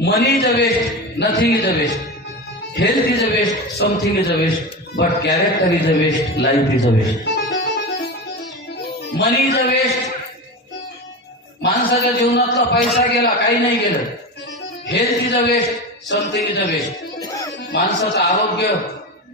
Money is a waste, nothing is a waste, health is a waste, something is a waste, but character is a waste, life is a waste. Money is a waste, माणसाच्या जीवनातला पैसा गेला, काही नाही गेलं. Health is a waste, something is a waste, माणसाचं आरोग्य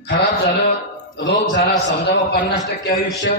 खराब झालं, रोग झाला, समजा 50% आयुष्य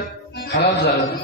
खराब झालं.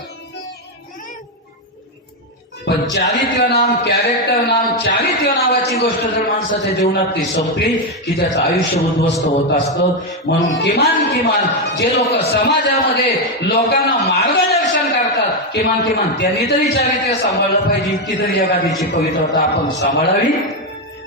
पण चारित्र्य नाम, कॅरेक्टर नाम, चारित्र्य नावाची गोष्ट जर माणसाच्या जीवनात ती संपली की त्याचं आयुष्य उद्ध्वस्त होत असतं. म्हणून किमान जे लोक समाजामध्ये लोकांना मार्गदर्शन करतात, किमान त्यांनी तरी चारित्र्य सांभाळलं पाहिजे. इतकी तरी एखादीची पवित्रता आपण सांभाळावी.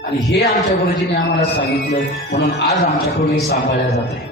आणि हे आमच्या गुरुजींनी आम्हाला सांगितलं, म्हणून आज आमच्याकडून सांभाळल्या जाते.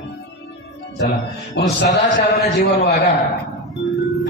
चला, म्हणून सदाचाराने जीवन वागा.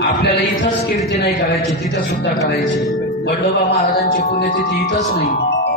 आपल्याला इथंच कीर्ती नाही करायची, तिथं सुद्धा करायची. बंडोबा महाराजांची पुण्यतिथी इथंच नाही.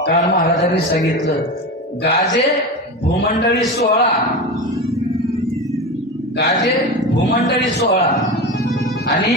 काल महाराजांनी सांगितलं, गाजे भूमंडळी 16, गाजे भूमंडळी 16 आणि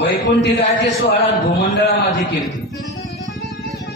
वैकुंठी गाजे 16, भूमंडळा माझी कीर्ती.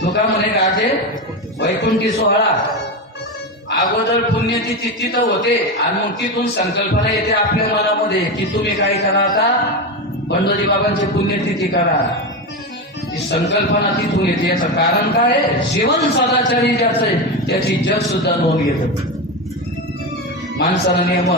तुका म्हणे गाजे वैकुंठी 16. अगोदर पुण्यतिथी तिथं होते आणि मग तिथून संकल्पना येते आपल्या मनामध्ये की तुम्ही काय करा, आता बंडोजी बाबांची पुण्यतिथी करा. ही संकल्पना तिथून येते. याचं कारण काय आहे? जीवन सदाचारी ज्याचं आहे त्याची जग सुद्धा नोंद घेतं. माणसाला नियम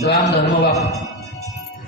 ग्राम धर्म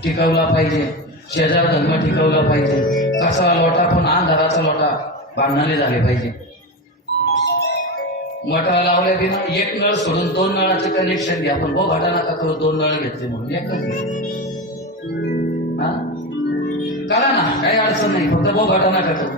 टिकवला पाहिजे, शेजार धर्म टिकवला पाहिजे, कचरा लोटा पण अंधाराचा लोटा बांधणारे झाले पाहिजे. मोटर लावले बिना एक नळ सोडून 2 नळाचे कनेक्शन द्या. आपण भाटा नका करू 2 नळ घेतले म्हणून एकच करा ना, काही अडचण नाही. फक्त भाटा नका करू.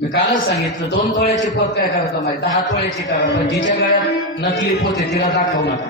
मी कालच सांगितलं 2 तोळ्याची पोत काय करता माहिती, 10 तोळ्याची करा. पण जिच्या गळ्यात नकली पोत आहे तिला दाखवू नका.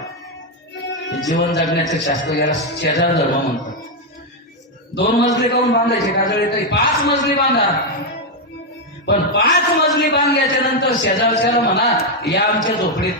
जीवन जगण्याचं शास्त्र याला शेजार धर्म म्हणतात. 2 मजली काऊन बांधायचे काजळी तरी 5 मजली बांधा. पण 5 मजली बांधल्याच्या नंतर शेजारच्याला म्हणा या आमच्या झोपडीत.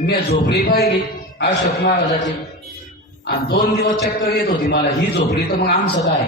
मी झोपडी पाहिली अशोक महाराजाची आणि 2 दिवस चक्कर येत होती मला. ही झोपडी तर मग आमचं काय.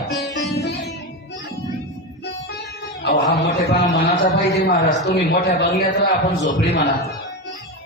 अहो हा मोठेपणा मनाचा पाहिजे महाराज. तुम्ही मोठ्या बंगल्यात आपण झोपडी म्हणा.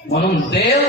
म्हणून देव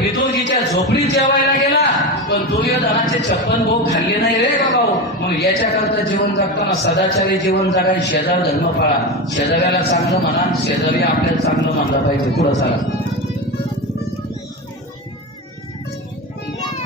विदुरजीच्या झोपडीत जेवायला गेला पण दुर्योधनाचे 56 भोग खाल्ले नाही रे बाबा. म्हणून याच्याकरता जीवन जगताना सदाचारी जीवन जगाय, शेजार धर्म पाळा. शेजाऱ्याला चांगलं म्हणा, शेजारी आपल्याला चांगलं म्हणलं पाहिजे. पुढं चला.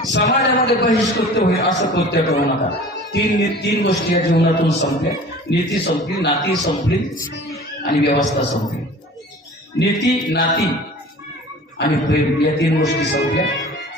समाजामध्ये बहिष्कृत्य होईल असं कृत्य करू नका. 3 गोष्टी या जीवनातून संपल्या. नीती संपली, नाती संपली आणि व्यवस्था संपली. नीती, नाती आणि प्रेम या 3 गोष्टी संपल्या.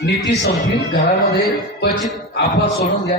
नीती संपली. घरामध्ये क्वचित आपत सोडून द्या.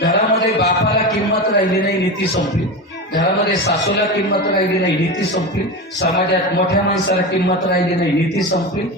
घरामध्ये बापाला किंमत राहिली नाही, नीती संपली. घरामध्ये सासूला किंमत राहिली नाही, नीती संपली. समाजात मोठ्या माणसाला किंमत राहिली नाही, नीती संपली.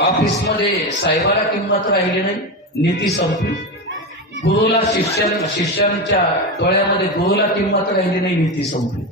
ऑफिसमध्ये साहेबाला किंमत राहिली नाही, नीती संपली. गुरुला शिष्यांच्या डोळ्यामध्ये गुरुला किंमत राहिली नाही, नीती संपली.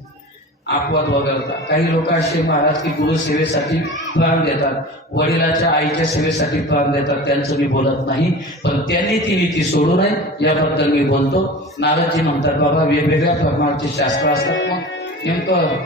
अपवाद वगळता काही लोक असे महाराज की गुरु सेवेसाठी प्राण देतात, वडिलाच्या आईच्या सेवेसाठी प्राण देतात. त्यांचं मी बोलत नाही, पण त्यांनी ती नीती सोडू नये याबद्दल मी बोलतो. नारदजी म्हणतात बाबा वेगवेगळ्या प्रकारचे शास्त्र असतात. मग नेमकं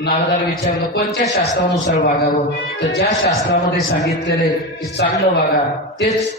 नारदाला विचारलं कोणत्या शास्त्रानुसार वागावं, तर ज्या शास्त्रामध्ये सांगितलेले की चांगलं वागा तेच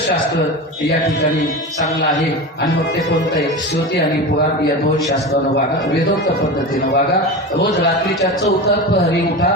शास्त्र या ठिकाणी चांगलं आहे. आणि मग ते कोणतं आहे, श्रुती आणि पुराण या 2 शास्त्रानं वागा, वेदोक्त पद्धतीनं वागा. रोज रात्रीच्या 4 प्रहरी उठा,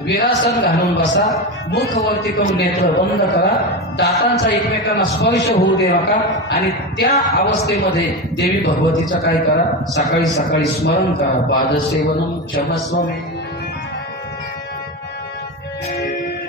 विरासन घालून बसा, मुखवरती करून नेत्र बंद करा, दातांचा एकमेकांना स्पर्श होऊ दे नका. आणि त्या अवस्थेमध्ये देवी भगवतीचं काय करा, सकाळी सकाळी स्मरण करा. पादसेवनम क्षमस्व मे.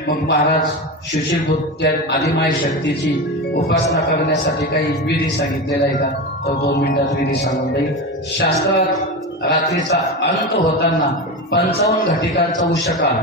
मग महाराज सुशील त्या आदिमाय शक्तीची उपासना करण्यासाठी काही विधी सांगितलेला आहे का, तर 2 मिनिटात विधी सांगून जाईल. शास्त्रात रात्रीचा अंत होताना 55 घटिकांचा उषकाल,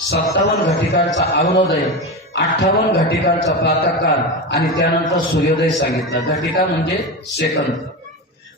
57 घटिकांचा अरुणोदय, 58 घटिकांचा प्रातःकाल आणि त्यानंतर सूर्योदय सांगितलं. घटिका म्हणजे सेकंद.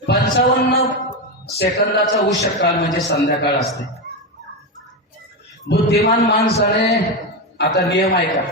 55 सेकंदाचा उषकाल म्हणजे संध्याकाळ असते. बुद्धिमान माणसाने आता नियम आहे का,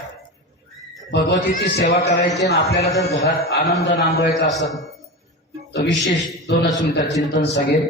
भगवतीची सेवा करायची आणि आपल्याला जर घरात आनंद नांदवायचा असेल तर विशेष 2च मिनिटात चिंतन सांगेल.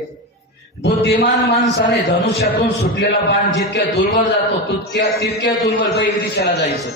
बुद्धिमान माणसाने धनुष्यातून सुटलेला बाण जितक्या दूरवर जातो तितक्या दूरवर बैल दिशेला जायचं.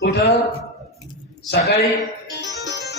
कुठं सकाळी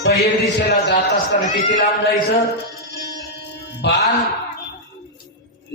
बैल दिशेला जात असताना किती लांब जायचं, बाण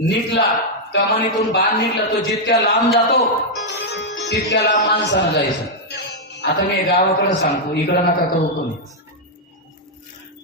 निघला कमानीतून बाण निघला तो जितक्या लांब जातो तितक्या लांब माणसानं जायचं. आता मी गावाकडे सांगतो, इकडं नका करू तुम्ही.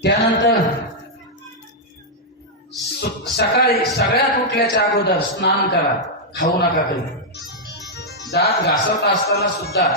त्यानंतर सकाळी सगळ्यात उठल्याच्या अगोदर स्नान करा, खाऊ नका कधी. दात घासत असताना सुद्धा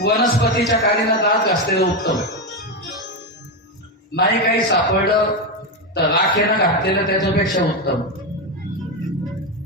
वनस्पतीच्या काडीनं दात घासलेलं उत्तम. नाही काही सापडलं तर राखेनं घातलेलं त्याच्यापेक्षा उत्तम.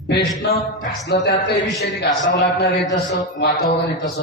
पेस्टनं घासलं त्यात काही विषय नाही, घासावं लागणार आहे जसं वातावरण आहे तसं,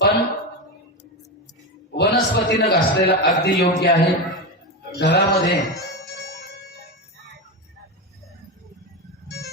पण वनस्पतीनं घासलेलं अगदी योग्य आहे. घरामध्ये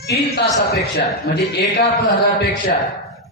3 तासापेक्षा म्हणजे 1 प्रहरापेक्षा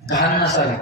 घाण नसावी.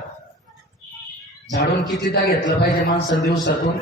झाडून कितीदा घेतलं पाहिजे माणसं दिवसातून?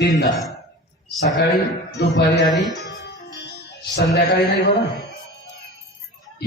3दा. सकाळी, दुपारी आणि संध्याकाळी. नाही बघा,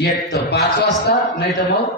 एक तर 5 वाजता नाही तर मग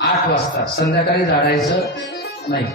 8 वाजता. संध्याकाळी झाडायचं नाही.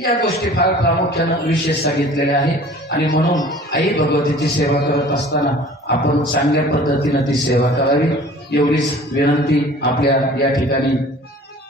या गोष्टी फार प्रामुख्यानं विशेष सांगितलेल्या आहे. आणि म्हणून आई भगवतीची सेवा करत असताना आपण चांगल्या पद्धतीनं ती सेवा करावी एवढीच विनंती आपल्या या ठिकाणी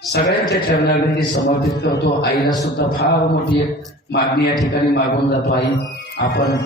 सगळ्यांच्या चरणाविंदी समर्पित करतो. आईला सुद्धा फार मोठी एक मागणी या ठिकाणी मागून जातो. आई, आपण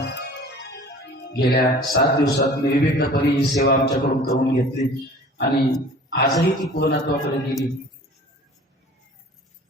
गेल्या 7 दिवसात निर्विघ्नपणे ही सेवा आमच्याकडून करून घेतली आणि आजही ती पूर्णत्वाकडे गेली.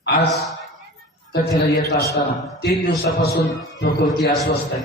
आज कथेला येत असताना 3 दिवसापासून प्रकृती अस्वस्थ आहे.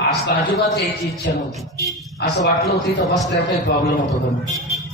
आज तर अजिबात यायची इच्छा नव्हती. असं वाटलं होतं तर बसल्यावर काही प्रॉब्लेम होतो का,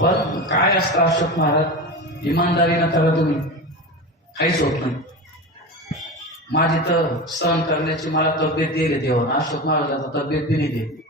पण काय असतं अशोक महाराज, इमानदारीनं करा तुम्ही, काहीच होत नाही. माझी तर सहन करण्याची मला तब्येत दिली देवानं. अशोक महाराजाचा तब्येत बी नाही देत,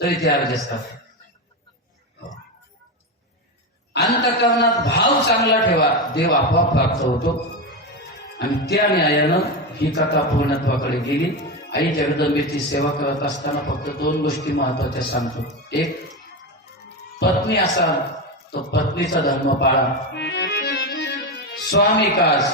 तरी ते ऍडजस्ट करतात. अंतःकरणात भाव चांगला ठेवा, देव आपोआप प्राप्त होतो. आणि त्या न्यायानं ही कथा पूर्णत्वाकडे गेली. आई जगदंबेची सेवा करत असताना फक्त 2 गोष्टी महत्वाच्या सांगतो. एक, पत्नी असाल तर पत्नीचा धर्म पाळा, स्वामी काज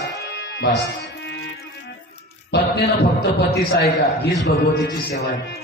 बस. पत्नीनं फक्त पतीचा ऐका, हीच भगवतीची सेवा आहे.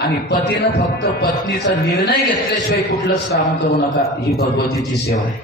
आणि पतीनं फक्त पत्नीचा निर्णय घेतल्याशिवाय कुठलंच काम करू नका, ही भगवतीची सेवा आहे.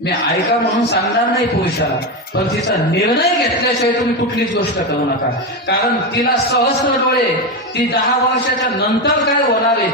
मी ऐका म्हणून सांगणार नाही पुरुषाला, पण तिचा निर्णय घेतल्याशिवाय तुम्ही कुठलीच गोष्ट करू नका. कारण तिला सहस्र डोळे, ती 10 वर्षाच्या नंतर काय होणार आहे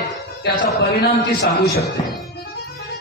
त्याचा परिणाम ती सांगू शकते.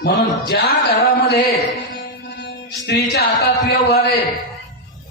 म्हणून ज्या घरामध्ये स्त्रीच्या हातात व्यवहार आहे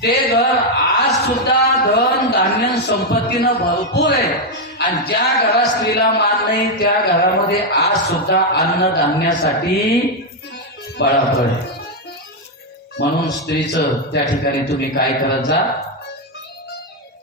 ते घर आज सुद्धा धन धान्य संपत्तीनं भरपूर आहे. आणि ज्या घरात स्त्रीला मान नाही त्या घरामध्ये आज सुद्धा अन्नधान्यासाठी बळापळ आहे. म्हणून स्त्रीचं त्या ठिकाणी तुम्ही काय करत जा,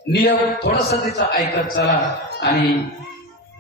नियम थोडस तिचा ऐकत चला. आणि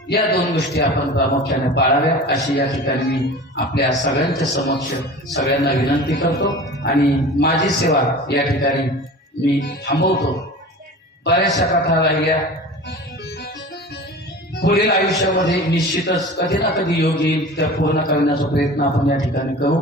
या 2 गोष्टी आपण प्रामुख्याने पाळाव्या अशी या ठिकाणी मी आपल्या सगळ्यांच्या समक्ष सगळ्यांना विनंती करतो. आणि माझी सेवा या ठिकाणी मी थांबवतो. बऱ्याचशा कथा राहिल्या, पुढील आयुष्यामध्ये निश्चितच कधी ना कधी योग येईल, त्या पूर्ण करण्याचा प्रयत्न आपण या ठिकाणी करू.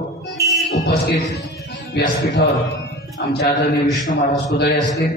उपस्थित व्यासपीठावर आमचे आदरणीय विष्णू महाराज कुदळे असतील,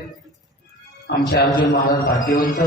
आमचे अर्जुन महाराज भाग्यवंत,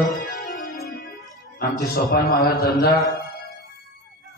आमचे सोपान महाराज जंजाळ,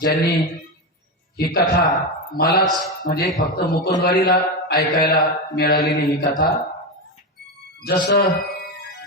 ज्यांनी ही कथा मलाच म्हणजे फक्त मुकुंदवाडीला ऐकायला मिळालेली ही कथा, जसं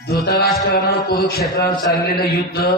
धृतराष्ट्रानं कुरुक्षेत्रावर चाललेलं युद्ध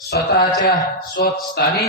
स्वतःच्या स्वस्थानी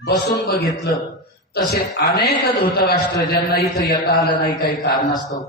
बसून बघितलं, तसे अनेक धृतराष्ट्र ज्यांना इथं येता आलं नाही काही कारणास्तव,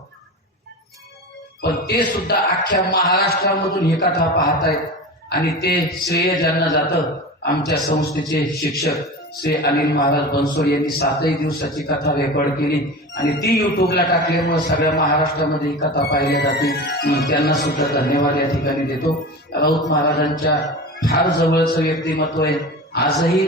पण ते सुद्धा अख्ख्या महाराष्ट्रामधून ही कथा पाहतायत. आणि ते श्रेय ज्यांना जातं, आमच्या संस्थेचे शिक्षक श्री अनिल महाराज बनसोड यांनी 7 दिवसाची कथा रेकॉर्ड केली आणि ती युट्यूबला टाकल्यामुळे सगळ्या महाराष्ट्रामध्ये ही कथा पाहिल्या जाते. म्हणून त्यांना सुद्धा धन्यवाद या ठिकाणी देतो. राऊत महाराजांच्या फार जवळचं व्यक्तिमत्व आहे. आजही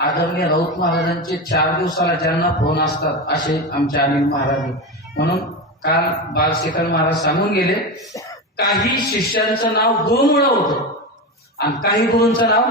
आदरणीय राऊत महाराजांचे 4 दिवसाला ज्यांना फोन असतात असे आमचे अनिल महाराज. म्हणून काल बालशेखर महाराज सांगून गेले, काही शिष्यांचं नाव गुरुमुळं होतं आणि काही गुरूंचं नाव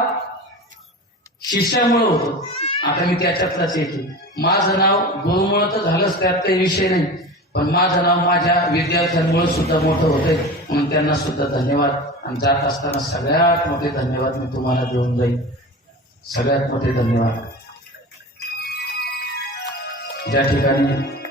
शिष्यामुळं होतं. आता मी त्याच्यातलाच येते. माझं नाव गुरुमुळं तर झालंच, त्यात काही विषय नाही, पण माझं नाव माझ्या विद्यार्थ्यांमुळे सुद्धा मोठं होतंय. म्हणून त्यांना सुद्धा धन्यवाद. आणि जात असताना सगळ्यात मोठे धन्यवाद मी तुम्हाला देऊन जाईल. सगळ्यात मोठे धन्यवाद. ज्या ठिकाणी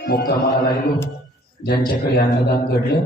मुक्कामाला राहिलो, ज्यांच्याकडे अन्नदान घडलं,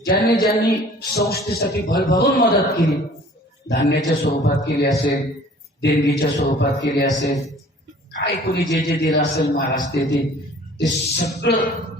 ज्यांनी ज्यांनी संस्थेसाठी भरभरून मदत केली, धान्याच्या स्वरूपात केली असेल, देणगीच्या स्वरूपात केली असेल, काय कोणी जे जे दिलं असेल महाराज ते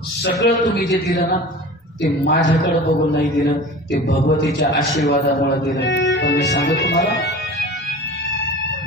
सगळं तुम्ही जे दिलं ना ते माझ्याकडे बघून नाही दिलं, ते भगवतीच्या आशीर्वादामुळे दिलं. पण मी सांगतो तुम्हाला,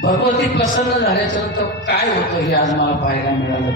भगवती प्रसन्न झाल्याच्या नंतर काय होतं हे आज मला पाहायला मिळालं.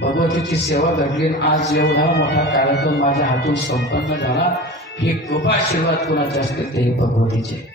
भगवतीची सेवा घडली, आज एवढा मोठा कार्यक्रम माझ्या हातून संपन्न झाला. हे कृपा आशीर्वाद कोणाचे असतील ते भगवतीचे.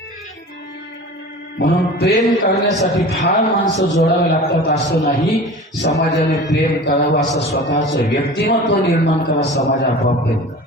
म्हणून प्रेम करण्यासाठी फार माणसं जोडावे लागतात असं नाही. समाजाने प्रेम करावं, असं स्वतःचं व्यक्तिमत्व निर्माण करा, समाज आपोआप प्रेम करा.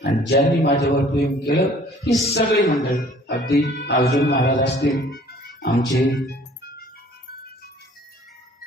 आणि ज्यांनी माझ्यावर प्रेम केलं ही सगळी मंडळी, अगदी अर्जुन महाराज असतील, आमचे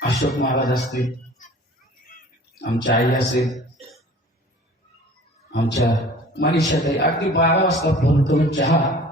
अशोक महाराज असतील, आमच्या आई असेल, आमच्या मनीषाताई, अगदी 12 वाजता फोन करून चहा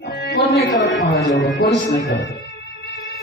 कोण नाही करत महाराज, एवढं कोणीच नाही करत.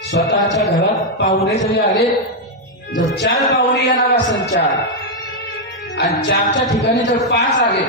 स्वतःच्या घरात पाहुणे जरी आले, जर 4 पाहुणे येणार असेल, 4 आणि 4च्या ठिकाणी जर 5 आले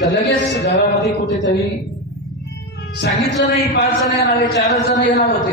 तर लगेच घरामध्ये कुठेतरी सांगितलं नाही 5 जण येणार, 4 जण येणार होते,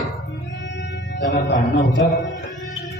त्यांना भांडणं होतात.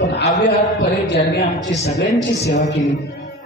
पण आव्याहातपणे ज्यांनी आमची सगळ्यांची सेवा केली,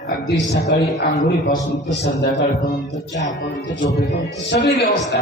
अगदी सकाळी आंघोळीपासून तर संध्याकाळपर्यंत, चहापर्यंत, झोपेपर्यंत सगळी व्यवस्था.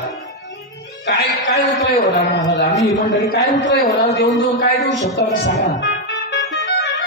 काय काय उतराई होणार महाराज? आम्ही ही मंडळी काय उतराई होणार? देऊन काय देऊ शकतो आम्ही सांगा.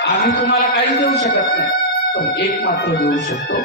आम्ही तुम्हाला काही देऊ शकत नाही, पण एक मात्र देऊ शकतो,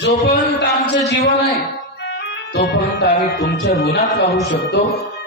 जोपर्यंत आमचं जीवन आहे तोपर्यंत आम्ही तुमच्या ऋणात राहू शकतो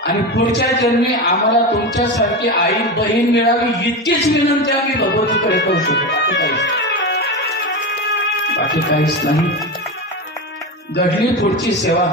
आणि पुढच्या जन्मी आम्हाला तुमच्यासारखी आई बहीण मिळावी इतकीच विनंती आम्ही भगवतीकडे करू शकतो. बाकी काहीच नाही. घडली पुढची सेवा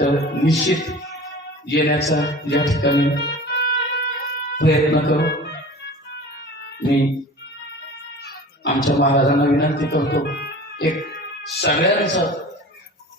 तर निश्चित येण्याचा या ठिकाणी प्रयत्न करू. मी आमच्या महाराजांना विनंती करतो, एक सगळ्यांचं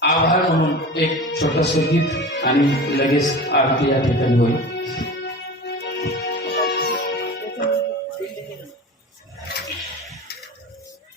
आभार म्हणून एक छोटस गीत आणि लगेच आरती या ठिकाणी होईल.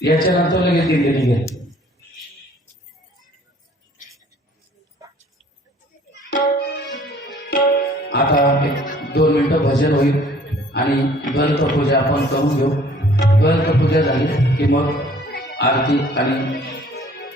याच्यानंतर लगेच दिंडी निघेल. आता एक 2 मिनिटं भजन होईल आणि ग्रंथ पूजा आपण करून घेऊ. ग्रंथ पूजा झाली की मग आरती आणि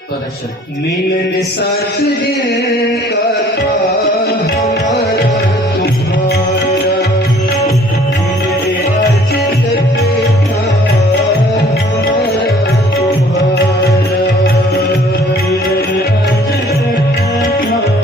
प्रदर्शन. मिलन साथ दिन का था हमारा तुम्हारा, मिलने आज तक था हमारा तुम्हारा, मिलने आज तक था हमारा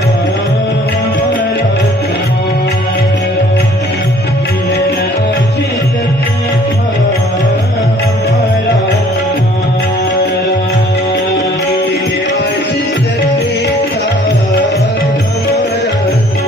तुम्हारा, मिलने आज तक था हमारा तुम्हारा,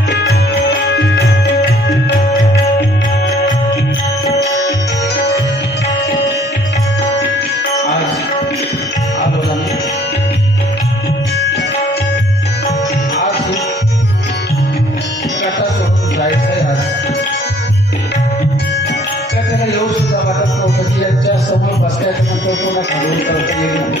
सुद्धा खालून करता येईल नाही.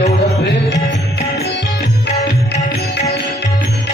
एवढं प्रेम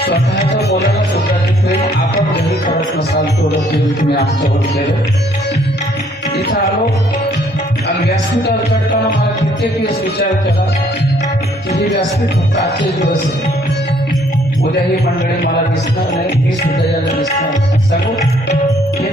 स्वतःच्या मुलाला सुद्धा ते प्रेम आपण घरी करत नसाल तेवढं प्रेम तुम्ही आमच्यावर केलं. इथं आलो आणि व्यासपीठावर चढताना मला कित्येक दिवस विचार केला की हे व्यासपीठ फक्त आजचे दिवस आहे, उद्या ही मंडळी मला दिसणार नाही, मी सुद्धा याला दिसणार. सांगू हे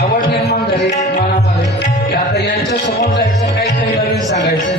आवड निर्माण झाली मनामध्ये की आता यांच्या समोर जायचं, काही नवीन सांगायचं.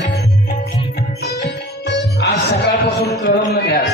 आज सकाळपासून करमलं नाही. आज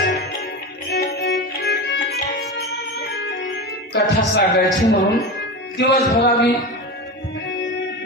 कथा सांगायची म्हणून दिवसभर आम्ही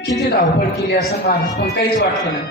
किती धावपळ केली असं मला पण काहीच वाटलं नाही.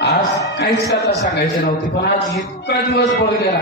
आज काहीच कथा सांगायची नव्हती, पण आज इतका दिवस बोल गेला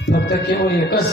फक्त केवळ एकच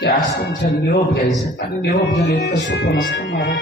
की आज तुमच्या निरोप घ्यायचं. आणि निरोप घेणे इतकं सोपं नसतं महाराज.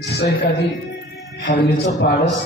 जसं एखादी हरणीचं पाडस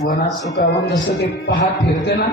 वनात सुकावून जसं ते पाहत फिरते ना,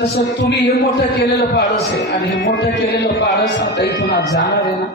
तसं तुम्ही हे मोठं केलेलं पाडस आहे. आणि हे मोठं केलेलं पाडस आता इथून आज जाणार आहे ना.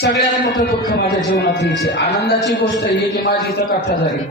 सगळ्यात मोठं दुःख माझ्या जीवनात यायचे. आनंदाची गोष्ट ही की माझी इथं कथा झाली,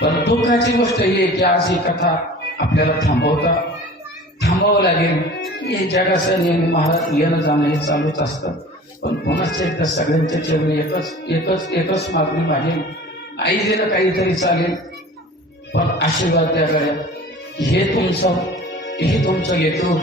पण दुःखाची गोष्ट ही आहे की आज ही कथा आपल्याला थांबवावं लागेल. हे जगाचं नेहमी महाराज येणं जाणं हे चालूच असतं. पण पुन्हा एकदा सगळ्यांच्या चरणी एकच मागणी मागेल. आई दिलं काहीतरी चालेल, पण आशीर्वाद द्या गड्या. हे तुमचं घेतो.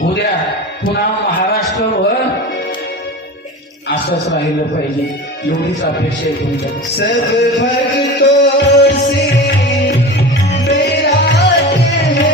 उद्या पुन्हा महाराष्ट्रावर असंच राहिलं पाहिजे एवढीच अपेक्षा आहे तुमच्या. सब भक्तों से मेरा कहना,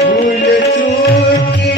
भूल चूक की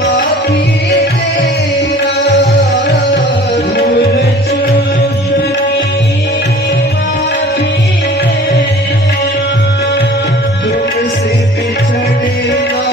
माफी देना, भूल चूक की माफी तुमसे बिछड़ना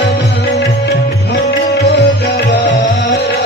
हमको गवारा,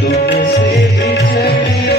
तुमसे बिछड़ना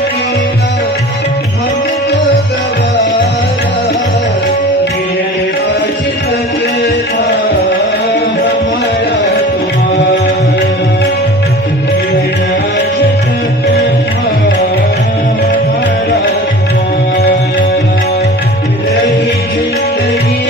हमको गवारा, ये आज तक था हमारा तुम्हारा, ये आज तक था हमारा तुम्हारा, रही जिंदगी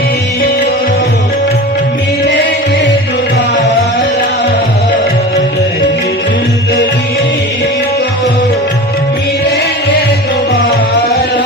मिलेंगे दोबारा, रही जिंदगी को मिलेंगे दोबारा,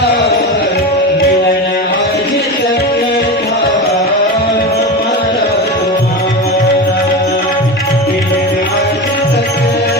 मिलन आज तक था हमारा तुम्हारा, मिलन आज तक था हमारा तुम्हारा, मिलन आज तक था हमारा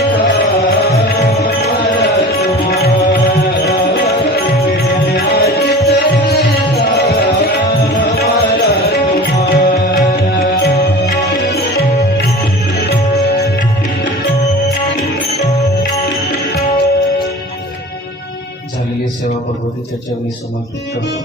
झालेली सेवा भगवतीच्या चरणी समर्पित करतो.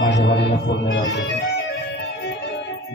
माझ्या वाणीला पूर्ण लागतो.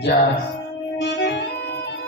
ज्या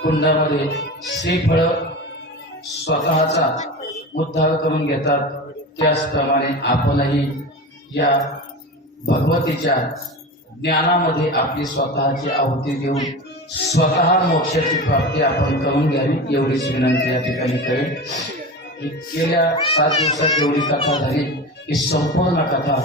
कुंडामध्ये श्रीफळ स्वतःचा उद्धार करून घेतात, त्याचप्रमाणे आपणही या भगवतीच्या ज्ञानामध्ये आपली स्वतःची आहुती देऊन स्वतः मोक्षाची प्राप्ती आपण करून घ्यावी एवढीच विनंती या ठिकाणी करेल. गेल्या 7 दिवसात एवढी कथा झाली की संपूर्ण कथा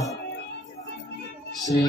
श्री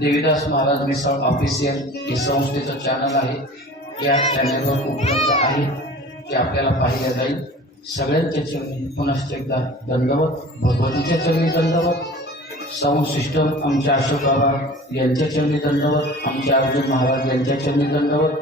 देवीदास महाराज मिसळ ऑफिशियल हे संस्थेचं चॅनल आहे, या चॅनलवर उपलब्ध आहे. ते आपल्याला पाहिलं जाईल. सगळ्यांच्या चरणी पुनश्च एकदा दंडवत, भगवतीच्या चरणी दंडवत, साऊंड सिस्टम आमच्या अशोक बाबा यांच्या चरणी दंडवत, आमच्या अर्जुन महाराज यांच्या चरणी दंडवत,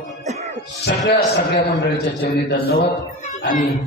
सगळ्या मंडळीच्या चरणी दंडवत. आणि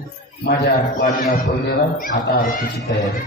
माझ्या वाणीला पहिल्याला आता आरतीची तयारी.